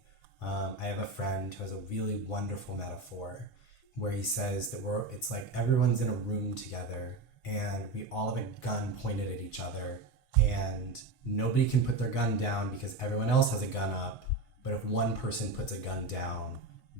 I have a friend who has a really wonderful metaphor where he says that it's like everyone's in a room together and we all have a gun pointed at each other, and nobody can put their gun down because everyone else has a gun up. But if one person puts a gun down,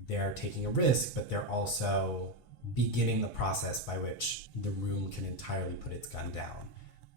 they're taking a risk, but they're also beginning the process by which the room can entirely put its gun down.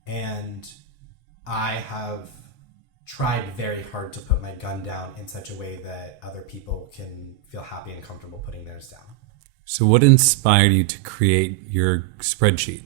And I have tried very hard to put my gun down in such a way that other people can feel happy and comfortable putting theirs down. So what inspired you to create your spreadsheet?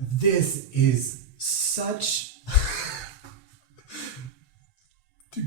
This is such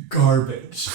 garbage.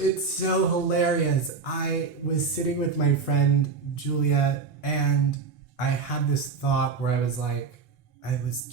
It's so hilarious. I was sitting with my friend Julia, and I had this thought where I was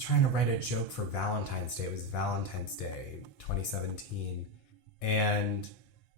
trying to write a joke for Valentine's Day. It was Valentine's Day 2017. And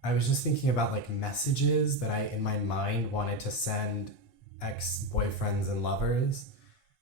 I was just thinking about like messages that I, in my mind, wanted to send ex-boyfriends and lovers.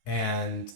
And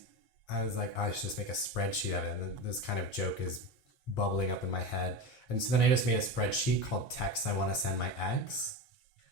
I was like, I should just make a spreadsheet of it. And this kind of joke is bubbling up in my head. And so then I just made a spreadsheet called Texts I Want to Send My Ex.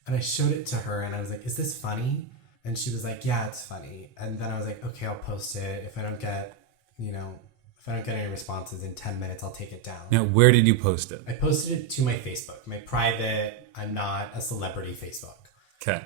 And I showed it to her and I was like, is this funny? And she was like, yeah, it's funny. And then I was like, okay, I'll post it. If I don't get any responses in 10 minutes, I'll take it down. Now, where did you post it? I posted it to my Facebook, my private, I'm not a celebrity Facebook. Okay.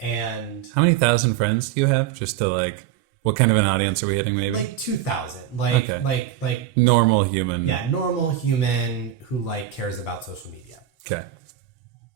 And how many thousand friends do you have? Just to like, what kind of an audience are we hitting maybe? Like 2,000. Like normal human. Yeah, normal human who like cares about social media. Okay.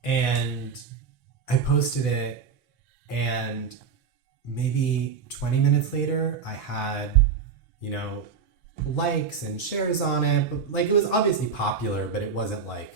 And I posted it, and maybe 20 minutes later, I had, likes and shares on it. But like, it was obviously popular, but it wasn't like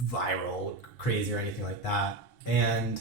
viral, crazy or anything like that. And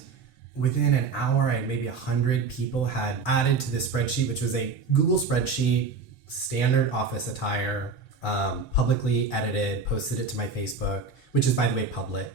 within an hour, I had maybe 100 people had added to this spreadsheet, which was a Google spreadsheet, standard office attire, publicly edited, posted it to my Facebook, which is, by the way, public.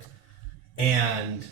And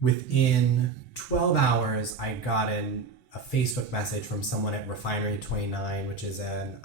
within 12 hours, I got a Facebook message from someone at Refinery 29, which is an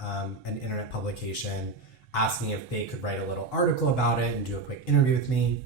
internet publication, asking if they could write a little article about it and do a quick interview with me.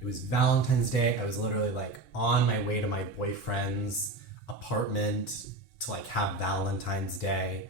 It was Valentine's Day. I was literally like on my way to my boyfriend's apartment to like have Valentine's Day.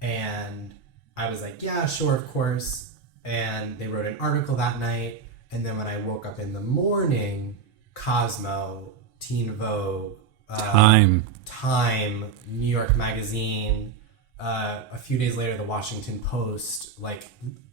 And I was like, yeah, sure, of course. And they wrote an article that night. And then when I woke up in the morning, Cosmo, Teen Vogue, Time, New York Magazine, a few days later, the Washington Post, like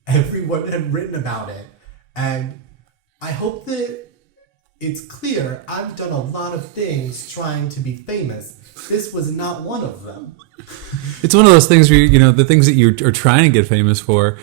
everyone had written about it. And I hope that it's clear I've done a lot of things trying to be famous. This was not one of them. It's one of those things where, the things that you are trying to get famous for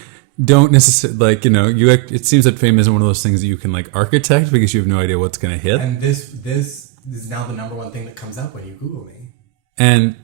don't necessarily, it seems that fame isn't one of those things that you can architect because you have no idea what's going to hit. And this is now the number one thing that comes up when you Google me. And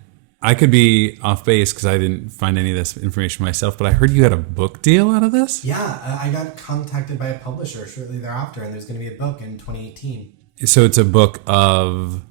I could be off base because I didn't find any of this information myself, but I heard you had a book deal out of this? Yeah, I got contacted by a publisher shortly thereafter, and there's going to be a book in 2018. So it's a book of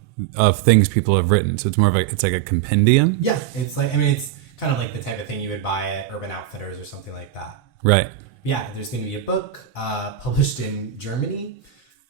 things people have written. So it's more of it's like a compendium? Yeah, it's it's kind of like the type of thing you would buy at Urban Outfitters or something like that. Right. Yeah, there's going to be a book published in Germany.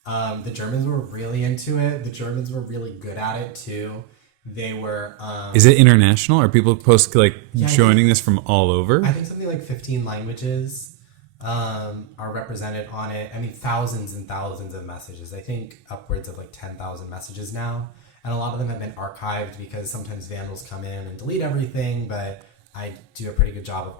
The Germans were really into it. The Germans were really good at it too. They were... Is it international? Are people joining this from all over? I think something like 15 languages are represented on it. Thousands and thousands of messages. I think upwards of 10,000 messages now. And a lot of them have been archived because sometimes vandals come in and delete everything. But I do a pretty good job of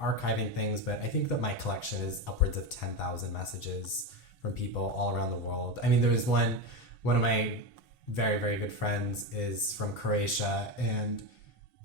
archiving things, but I think that my collection is upwards of 10,000 messages from people all around the world. I mean, there was one of my very, very good friends is from Croatia, and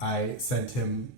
I sent him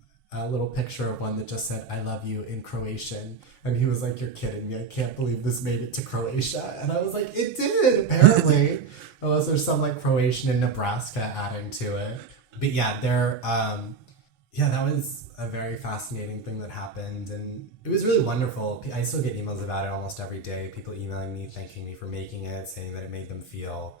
a little picture of one that just said, "I love you" in Croatian. And he was like, "You're kidding me. I can't believe this made it to Croatia." And I was like, "It did, apparently." Unless there's some like Croatian in Nebraska adding to it. But yeah, that was a very fascinating thing that happened. And it was really wonderful. I still get emails about it almost every day. People emailing me, thanking me for making it, saying that it made them feel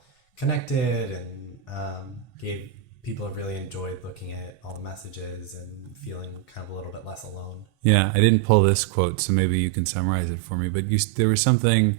connected, and people have really enjoyed looking at all the messages and feeling kind of a little bit less alone. Yeah, I didn't pull this quote, so maybe you can summarize it for me. But there was something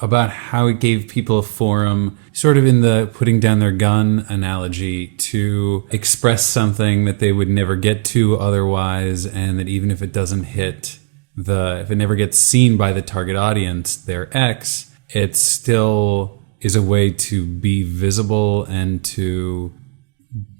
about how it gave people a forum, sort of in the putting down their gun analogy, to express something that they would never get to otherwise, and that even if it doesn't hit if it never gets seen by the target audience, their X, it still is a way to be visible and to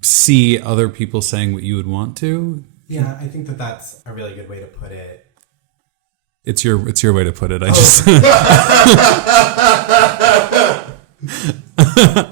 see other people saying what you would want to. Yeah, I think that that's a really good way to put it. It's your way to put it.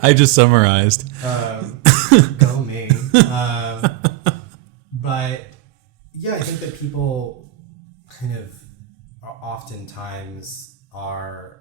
I just summarized. Go me. But yeah, I think that people kind of oftentimes are,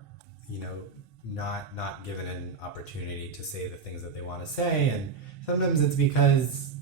not given an opportunity to say the things that they want to say, and sometimes it's because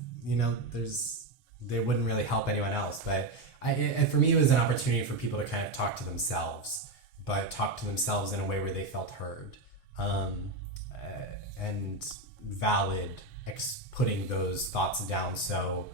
they wouldn't really help anyone else. But for me, it was an opportunity for people to kind of talk to themselves, but talk to themselves in a way where they felt heard, and valid, putting those thoughts down so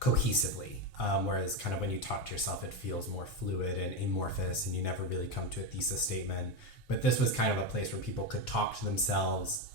cohesively. Whereas kind of when you talk to yourself, it feels more fluid and amorphous, and you never really come to a thesis statement. But this was kind of a place where people could talk to themselves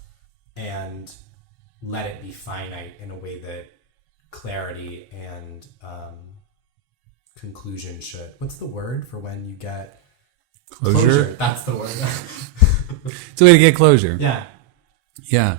and let it be finite in a way that clarity and conclusion should. What's the word for when you get closure? That's the word. It's a way to get closure. Yeah. Yeah.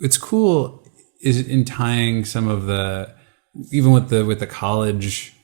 It's cool is in tying some of the, even with the college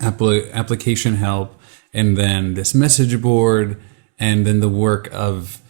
application help, and then this message board, and then the work of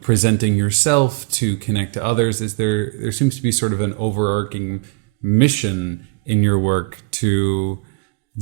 presenting yourself to connect to others. Is there seems to be sort of an overarching mission in your work to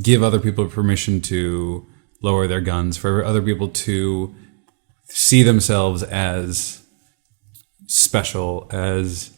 give other people permission to lower their guns, for other people to see themselves as special, as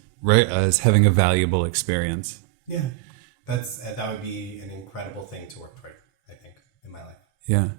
having a valuable experience. Yeah, that would be an incredible thing to work toward, I think, in my life. Yeah.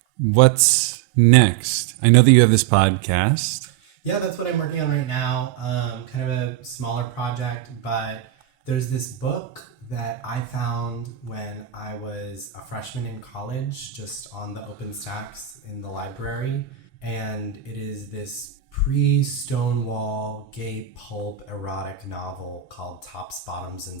What's next? I know that you have this podcast. Yeah, that's what I'm working on right now. Kind of a smaller project, but there's this book that I found when I was a freshman in college, just on the OpenStax in the library. And it is this pre-Stonewall gay pulp erotic novel called Tops, Bottoms, and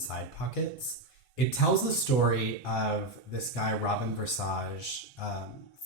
Side Pockets. It tells the story of this guy, Robin Versage,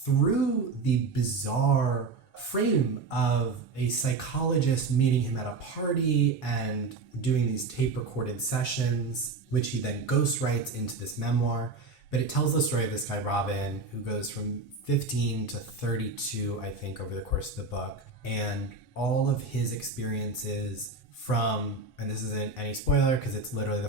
through the bizarre frame of a psychologist meeting him at a party and doing these tape-recorded sessions, which he then ghostwrites into this memoir. But it tells the story of this guy, Robin, who goes from 15 to 32, I think, over the course of the book. And all of his experiences from, and this isn't any spoiler because it's literally the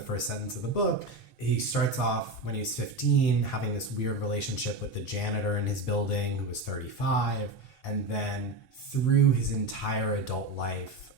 first sentence of the book, he starts off when he was 15 having this weird relationship with the janitor in his building who was 35, and then through his entire adult life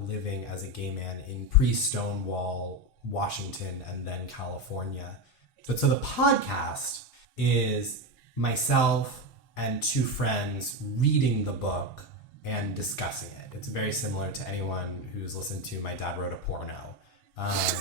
living as a gay man in pre-Stonewall Washington and then California. But so the podcast is myself and two friends reading the book and discussing it. It's very similar to anyone who's listened to My Dad Wrote a Porno.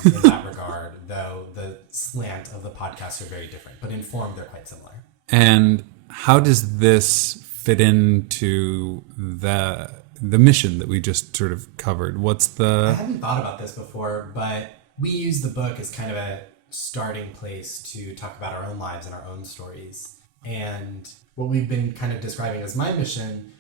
In that regard, though the slant of the podcasts are very different, but in form they're quite similar. And how does this fit into the mission that we just sort of covered? I hadn't thought about this before, but we use the book as kind of a starting place to talk about our own lives and our own stories. And what we've been kind of describing as my mission,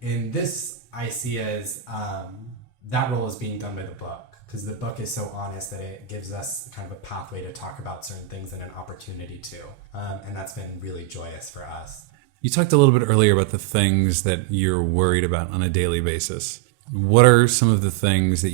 in this I see as that role is being done by the book. because the book is so honest that it gives us kind of a pathway to talk about certain things and an opportunity to. And that's been really joyous for us. You talked a little bit earlier about the things that you're worried about on a daily basis. What are some of the things that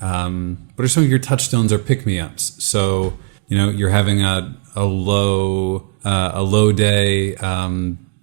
what are some of your touchstones or pick-me-ups? So, you're having a low day,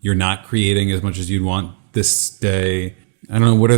you're not creating as much as you'd want this day. I don't know, what are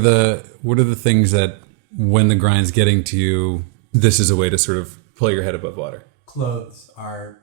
the things that when the grind's getting to you, this is a way to sort of pull your head above water? Clothes are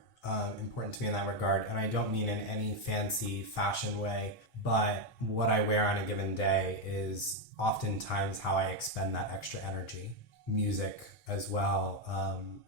important to me in that regard, and I don't mean in any fancy fashion way, but what I wear on a given day is oftentimes how I expend that extra energy. Music as well.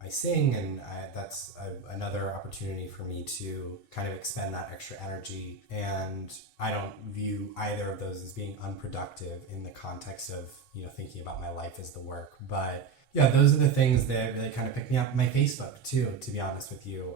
I sing, and that's another opportunity for me to kind of expend that extra energy, and I don't view either of those as being unproductive in the context of thinking about my life as the work. But yeah, those are the things that really kind of pick me up. My Facebook too, to be honest with you.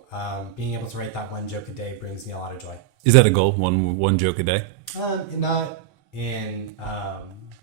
Being able to write that one joke a day brings me a lot of joy. Is that a goal? One joke a day?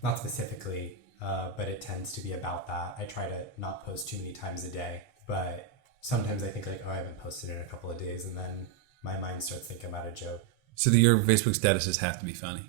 Not specifically, but it tends to be about that. I try to not post too many times a day, but sometimes I think I haven't posted in a couple of days, and then my mind starts thinking about a joke. So your Facebook statuses have to be funny?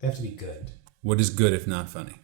They have to be good. What is good if not funny?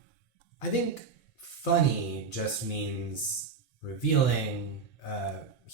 I think funny just means revealing.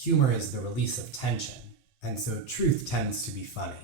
Humor is the release of tension, and so truth tends to be funny.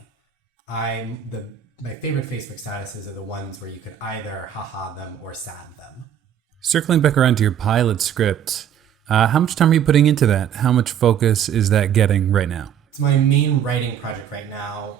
My favorite Facebook statuses are the ones where you could either haha them or sad them. Circling back around to your pilot script, how much time are you putting into that? How much focus is that getting right now? It's my main writing project right now,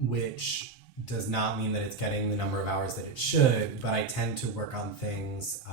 which does not mean that it's getting the number of hours that it should, but I tend to work on things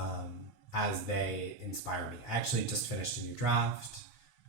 as they inspire me. I actually just finished a new draft.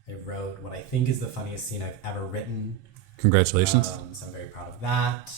I wrote what I think is the funniest scene I've ever written. Congratulations. So I'm very proud of that.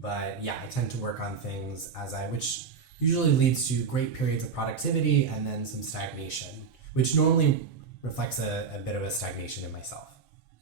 But yeah, I tend to work on things which usually leads to great periods of productivity and then some stagnation, which normally reflects a bit of a stagnation in myself.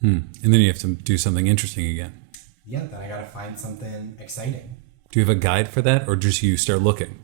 And then you have to do something interesting again. Yeah, then I got to find something exciting. Do you have a guide for that, or just you start looking?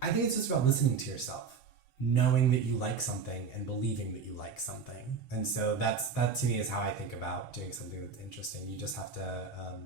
I think it's just about listening to yourself, knowing that you like something and believing that you like something. And so that to me is how I think about doing something that's interesting. You just have to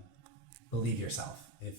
believe yourself. If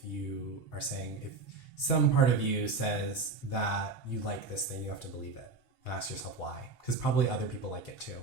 some part of you says that you like this thing, you have to believe it and ask yourself why, because probably other people like it too.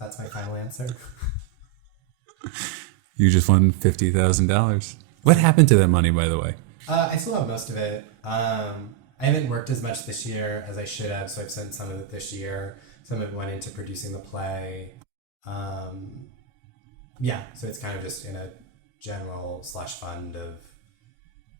That's my final answer. You just won $50,000. What happened to that money, by the way? I still have most of it. I haven't worked as much this year as I should have, so I've sent some of it this year. Some of it went into producing the play. So it's kind of just in a general slush fund of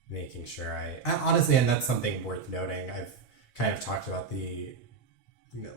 making sure I honestly, and that's something worth noting. I've kind of talked about the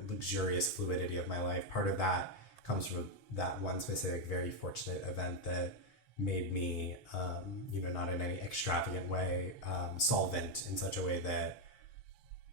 luxurious fluidity of my life. Part of that comes from that one specific, very fortunate event that made me, not in any extravagant way, solvent in such a way that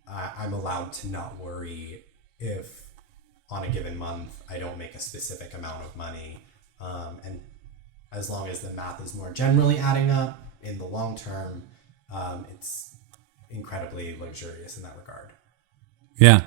I'm allowed to not worry if on a given month I don't make a specific amount of money. And as long as the math is more generally adding up in the long term, it's incredibly luxurious in that regard. Yeah.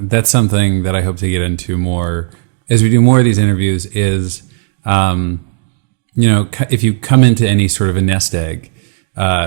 That's something that I hope to get into more as we do more of these interviews is, if you come into any sort of a nest egg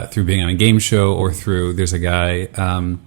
through being on a game show or there's a guy I'm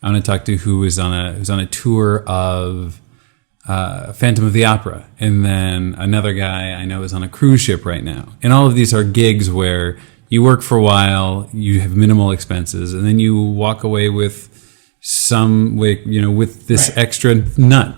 going to talk to who's on a tour of Phantom of the Opera, and then another guy I know is on a cruise ship right now. And all of these are gigs where you work for a while, you have minimal expenses, and then you walk away with with this right. extra nut,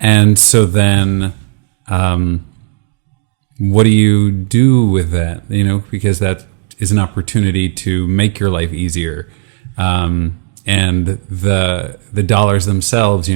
And so then, what do you do with that? Because that is an opportunity to make your life easier. And the dollars themselves,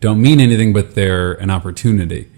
don't mean anything, but they're an opportunity.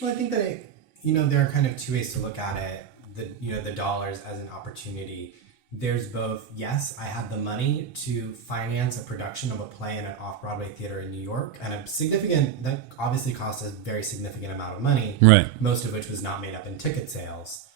Well, I think that there are kind of two ways to look at it. The dollars as an opportunity. There's both, yes, I had the money to finance a production of a play in an off-Broadway theater in New York, and that obviously cost a very significant amount of money, right? Most of which was not made up in ticket sales.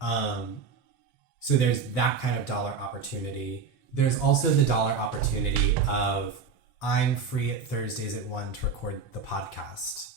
So there's that kind of dollar opportunity. There's also the dollar opportunity of I'm free at Thursdays at 1 to record the podcast.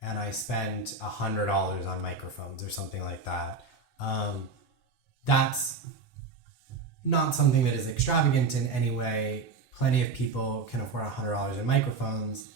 And I spend $100 on microphones or something like that. That's not something that is extravagant in any way. Plenty of people can afford $100 in microphones.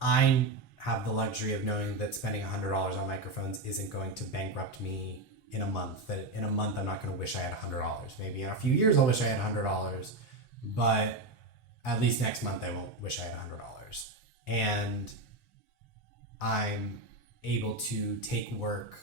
I have the luxury of knowing that spending $100 on microphones isn't going to bankrupt me in a month. That in a month I'm not going to wish I had $100. Maybe in a few years I'll wish I had $100, but at least next month I won't wish I had $100. And I'm able to take work.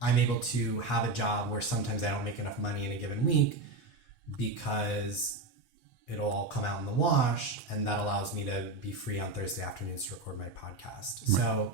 I'm able to have a job where sometimes I don't make enough money in a given week because it'll all come out in the wash, and that allows me to be free on Thursday afternoons to record my podcast. Right. So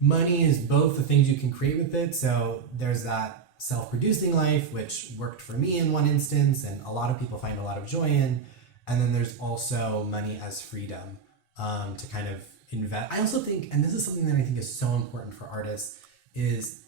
money is both the things you can create with it. So there's that self-producing life, which worked for me in one instance, and a lot of people find a lot of joy in. And then there's also money as freedom to kind of invest. I also think, and this is something that I think is so important for artists, is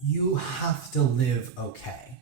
you have to live okay.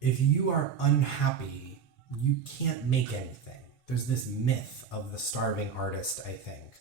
If you are unhappy, you can't make anything. There's this myth of the starving artist, I think.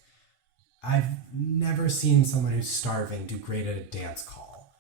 I've never seen someone who's starving do great at a dance call.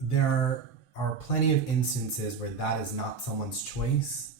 There are plenty of instances where that is not someone's choice,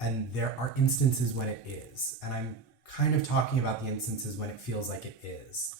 and there are instances when it is. And I'm kind of talking about the instances when it feels like it is.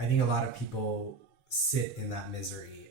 I think a lot of people sit in that misery,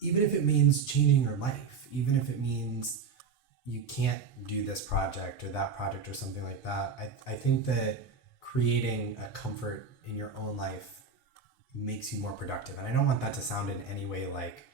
even if it means changing your life, even if it means you can't do this project or that project or something like that. I think that creating a comfort in your own life makes you more productive. And I don't want that to sound in any way like,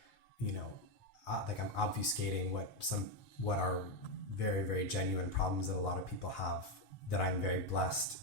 like I'm obfuscating what are very, very genuine problems that a lot of people have that I'm very blessed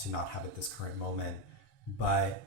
to not have at this current moment. But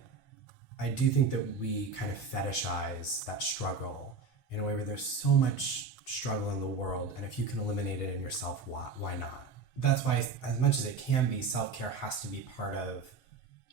I do think that we kind of fetishize that struggle in a way where there's so much struggle in the world, and if you can eliminate it in yourself, why not? That's why, as much as it can be, self-care has to be part of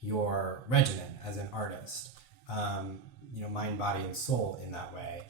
your regimen as an artist. Mind, body, and soul in that way.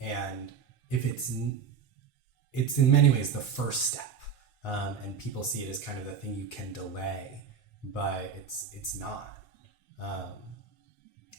And if it's in many ways the first step, and people see it as kind of the thing you can delay, but it's not.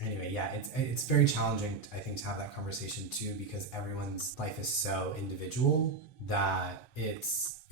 Anyway, yeah, it's very challenging, I think, to have that conversation too, because everyone's life is so individual that it's,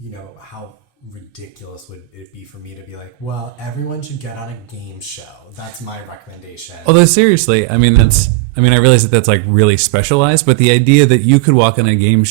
how ridiculous would it be for me to be like, well, everyone should get on a game show. That's my recommendation. Although seriously, I realize that that's like really specialized, but the idea that you could walk onto a game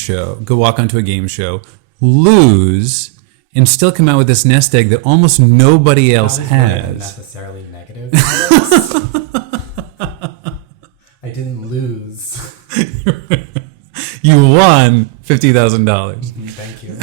show, lose, and still come out with this nest egg that almost nobody else has. Necessarily negative. I didn't lose. You won $50,000. Thank you.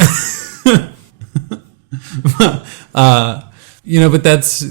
But that's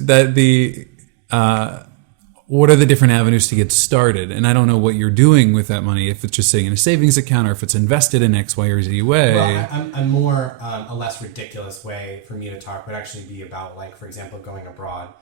what are the different avenues to get started? And I don't know what you're doing with that money, if it's just sitting in a savings account or if it's invested in X, Y, or Z way. Well, I'm more, a less ridiculous way for me to talk would actually be about, like, for example, going abroad.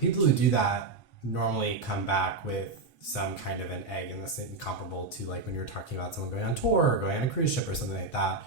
People who do that normally come back with some kind of an egg in the same, comparable to like when you're talking about someone going on tour or going on a cruise ship or something like that.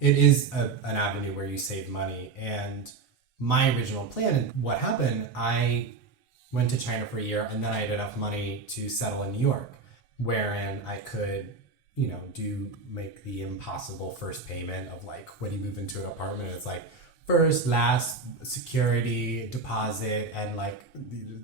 It is an avenue where you save money. And my original plan, and what happened, I went to China for a year, and then I had enough money to settle in New York, wherein I could, make the impossible first payment of like when you move into an apartment, it's like first, last, security, deposit, and like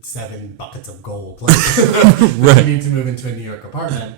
7 buckets of gold. Like, right. You need to move into a New York apartment.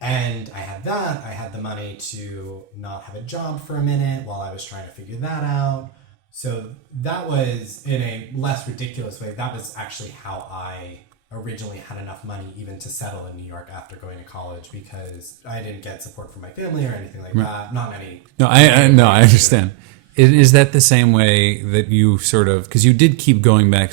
And I had that. I had the money to not have a job for a minute while I was trying to figure that out. So that was, in a less ridiculous way, that was actually how I originally had enough money even to settle in New York after going to college, because I didn't get support from my family or anything like that. Not any. No, I understand. Is that the same way that you sort of, because you did keep going back,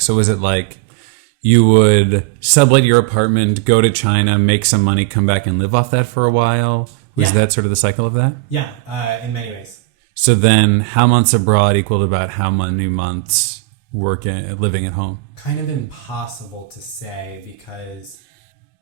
so was it like you would sublet your apartment, go to China, make some money, come back and live off that for a while? Was that sort of the cycle of that? Yeah, in many ways. So then how months abroad equaled about how many months living at home? Kind of impossible to say, because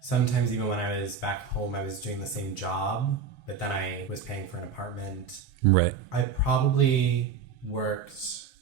sometimes even when I was back home, I was doing the same job, but then I was paying for an apartment. Right. I probably worked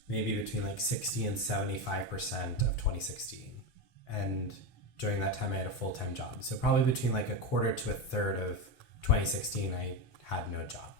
maybe between like 60 and 75% of 2016. And during that time, I had a full-time job. So probably between like a quarter to a third of 2016, I had no job.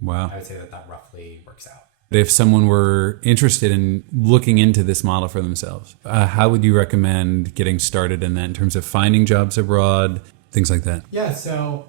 Wow. I would say that roughly works out. If someone were interested in looking into this model for themselves, how would you recommend getting started in that in terms of finding jobs abroad, things like that? Yeah, so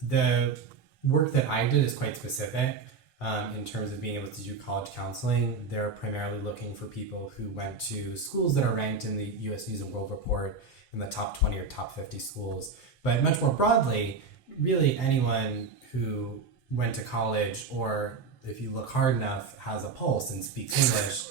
the work that I did is quite specific in terms of being able to do college counseling. They're primarily looking for people who went to schools that are ranked in the U.S. News and World Report in the top 20 or top 50 schools. But much more broadly, really anyone who went to college, or if you look hard enough, has a pulse and speaks English,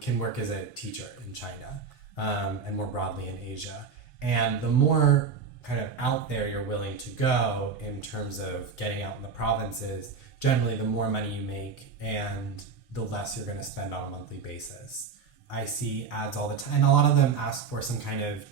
can work as a teacher in China and more broadly in Asia. And the more kind of out there you're willing to go in terms of getting out in the provinces, generally the more money you make and the less you're going to spend on a monthly basis. I see ads all the time, and a lot of them ask for some kind of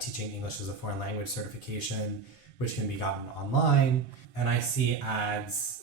teaching English as a foreign language certification, which can be gotten online. And I see ads,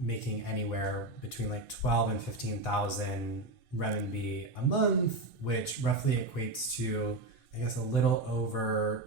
making anywhere between like 12 and 15,000 renminbi a month, which roughly equates to, I guess, around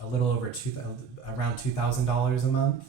$2,000 a month,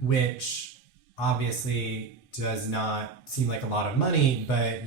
which obviously does not seem like a lot of money, but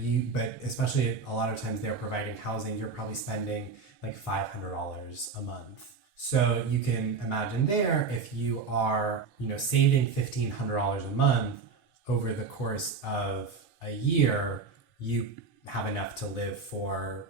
especially a lot of times they're providing housing, you're probably spending like $500 a month. So you can imagine there, if you are, saving $1,500 a month over the course of a year, you have enough to live for,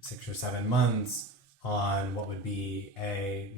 6 or 7 months on what would be a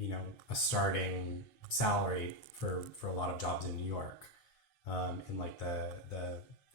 starting salary for a lot of jobs in New York, in like the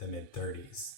mid 30s.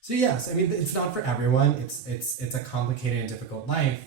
So yes, I mean, it's not for everyone. It's a complicated and difficult life.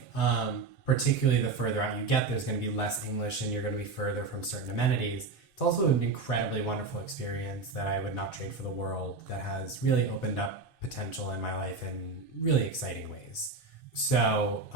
Particularly the further out you get, there's going to be less English and you're going to be further from certain amenities. It's also an incredibly wonderful experience that I would not trade for the world, that has really opened up potential in my life in really exciting ways. So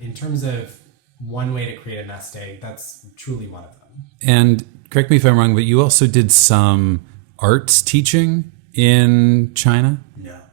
in terms of one way to create a nest egg, that's truly one of them. And correct me if I'm wrong, but you also did some arts teaching in China?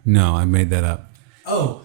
No, I made that up. Oh,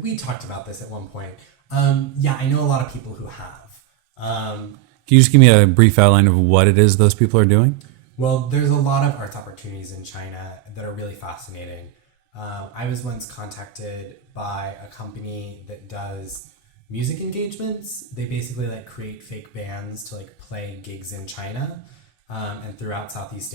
we talked about this at one point. I know a lot of people who have. Can you just give me a brief outline of what it is those people are doing? Well, there's a lot of arts opportunities in China that are really fascinating. I was once contacted by a company that does music engagements. They basically create fake bands to play gigs in China and throughout Southeast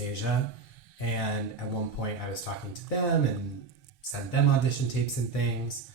Asia. And at one point I was talking to them and sent them audition tapes and things.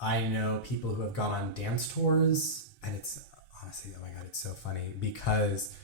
I know people who have gone on dance tours, and it's honestly, oh my God, it's so funny because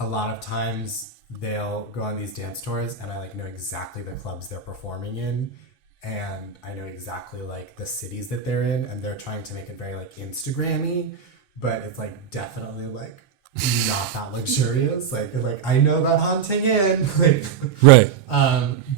a lot of times they'll go on these dance tours and I know exactly the clubs they're performing in, and I know exactly the cities that they're in, and they're trying to make it very Instagram-y, but it's definitely not that luxurious. I know that Haunting Inn, right.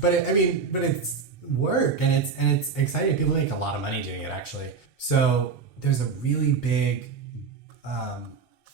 But it's work and it's exciting. People make a lot of money doing it, actually. So there's a really big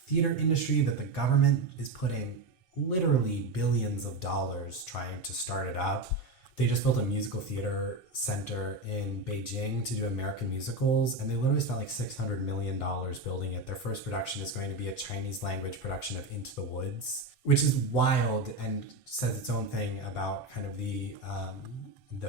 theater industry that the government is putting literally billions of dollars trying to start it up. They just built a musical theater center in Beijing to do American musicals, and they literally spent $600 million building it. Their first production is going to be a Chinese language production of Into the Woods, which is wild and says its own thing about kind of the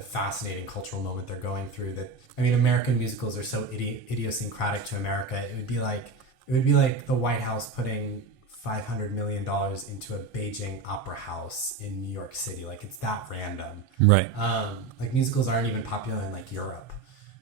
fascinating cultural moment they're going through. That, American musicals are so idiosyncratic to America. It would be like the White House putting $500 million into a Beijing opera house in New York City. It's that random. Right. Musicals aren't even popular in Europe.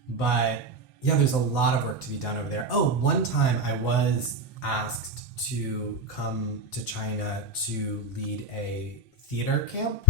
But yeah, there's a lot of work to be done over there. Oh, one time I was asked to come to China to lead a theater camp.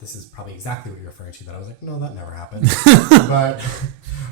This is probably exactly what you're referring to, that I was like, no, that never happened. But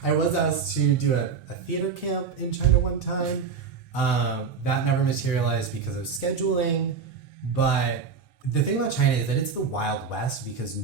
I was asked to do a theater camp in China one time. That never materialized because of scheduling. But the thing about China is that it's the Wild West because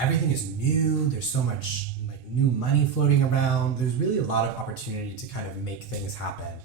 everything is new. There's so much new money floating around. There's really a lot of opportunity to kind of make things happen.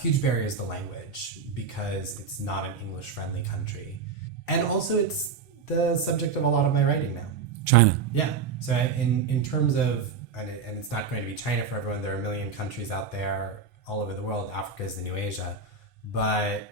Huge barrier is the language because it's not an English-friendly country. And also it's the subject of a lot of my writing now. China. Yeah. So in terms of, and it's not going to be China for everyone. There are a million countries out there all over the world. Africa is the new Asia. But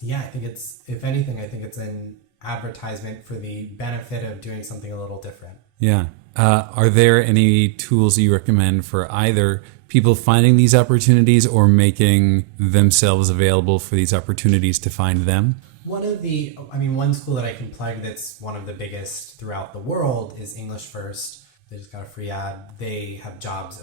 yeah, I think if anything, I think it's an advertisement for the benefit of doing something a little different. Yeah. Are there any tools you recommend for either people finding these opportunities or making themselves available for these opportunities to find them? One school that I can plug that's one of the biggest throughout the world is English First. They just got a free ad. They have jobs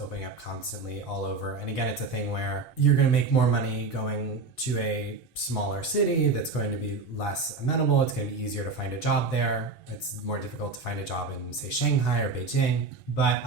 opening up constantly all over. And again, it's a thing where you're going to make more money going to a smaller city that's going to be less amenable. It's going to be easier to find a job there. It's more difficult to find a job in, say, Shanghai or Beijing. But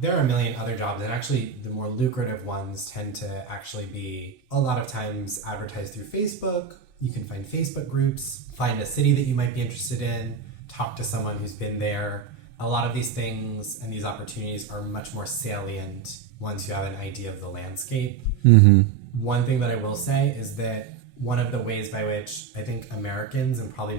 there are a million other jobs. And actually, the more lucrative ones tend to actually be a lot of times advertised through Facebook. You can find Facebook groups, find a city that you might be interested in, talk to someone who's been there. A lot of these things and these opportunities are much more salient once you have an idea of the landscape. Mm-hmm. One thing that I will say is that one of the ways by which I think Americans and probably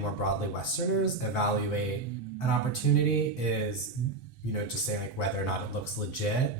more broadly Westerners evaluate an opportunity is, just saying like whether or not it looks legit.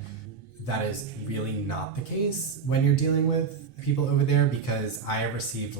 That is really not the case when you're dealing with people over there, because I have received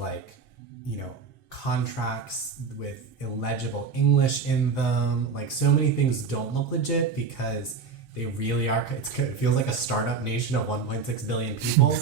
contracts with illegible English in them. Like, so many things don't look legit because they really are. It feels like a startup nation of 1.6 billion people.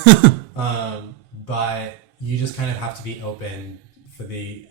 But you just kind of have to be open for the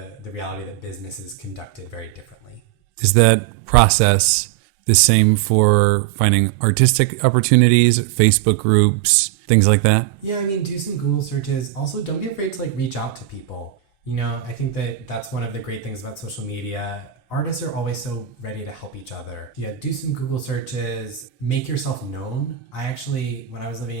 reality that business is conducted very differently. Is that process the same for finding artistic opportunities, Facebook groups, things like that? Yeah, do some Google searches. Also, don't be afraid to reach out to people. I think that's one of the great things about social media. Artists are always so ready to help each other. Yeah, do some Google searches, make yourself known. I actually, when I was living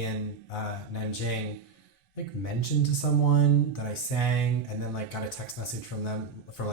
in Nanjing, mentioned to someone that I sang, and then got a text message from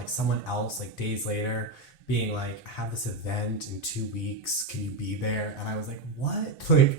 someone else days later being like, I have this event in 2 weeks, can you be there? And I was like, what? I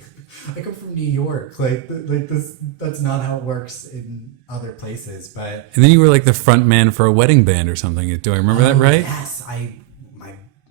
come from New York. That's not how it works in other places. But and then you were the front man for a wedding band or something. Do I remember that right?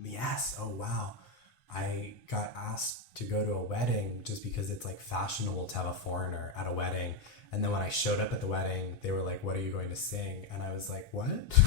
Yes. Oh wow. I got asked to go to a wedding just because it's fashionable to have a foreigner at a wedding. And then when I showed up at the wedding, they were like, what are you going to sing? And I was like, what?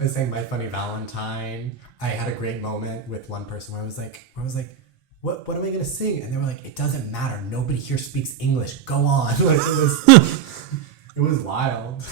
I sang My Funny Valentine. I had a great moment with one person where I was like, what am I going to sing? And they were like, it doesn't matter. Nobody here speaks English. Go on. It was wild.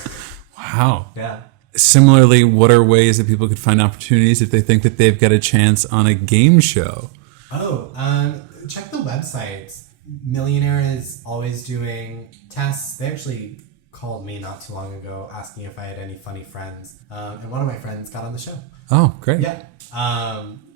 Wow. Yeah. Similarly, what are ways that people could find opportunities if they think that they've got a chance on a game show? Check the websites. Millionaire is always doing tests. They actually called me not too long ago asking if I had any funny friends. And one of my friends got on the show. Oh, great. Yeah.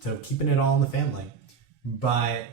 So keeping it all in the family. But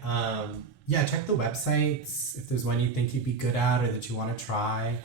check the websites if there's one you think you'd be good at or that you want to try.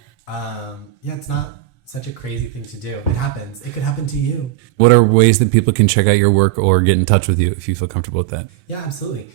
It's not such a crazy thing to do. It happens. It could happen to you. What are ways that people can check out your work or get in touch with you if you feel comfortable with that? Yeah, absolutely.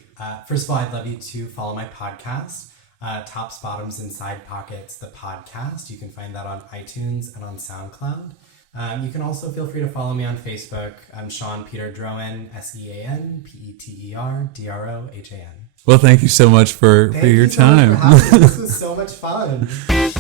First of all, I'd love you to follow my podcast, Tops, Bottoms, and Side Pockets, the podcast. You can find that on iTunes and on SoundCloud. You can also feel free to follow me on Facebook. I'm Sean Peter Drohan, SeanPeter Well, thank you so much for your time. Thank you so much for having me. This was so much fun.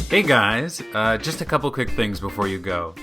Hey guys, just a couple quick things before you go.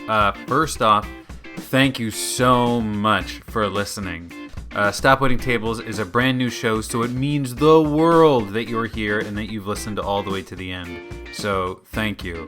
First off, thank you so much for listening. Stop Waiting Tables is a brand new show, so it means the world that you're here and that you've listened all the way to the end. So thank you.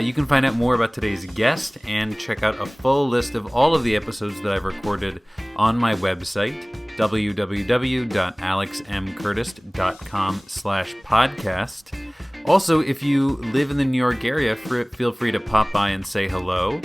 You can find out more about today's guest and check out a full list of all of the episodes that I've recorded on my website, www.alexmcurtis.com/podcast. Also, if you live in the New York area, feel free to pop by and say hello.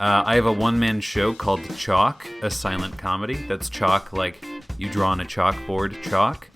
I have a one-man show called Chalk, a silent comedy. That's chalk like you draw on a chalkboard, chalk.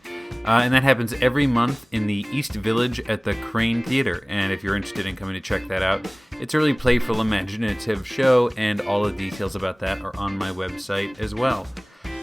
And that happens every month in the East Village at the Crane Theater. And if you're interested in coming to check that out, it's a really playful, imaginative show, and all the details about that are on my website as well.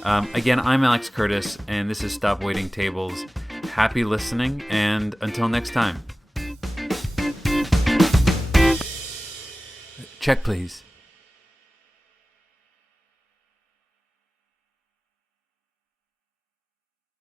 Again, I'm Alex Curtis, and this is Stop Waiting Tables. Happy listening, and until next time. Check, please.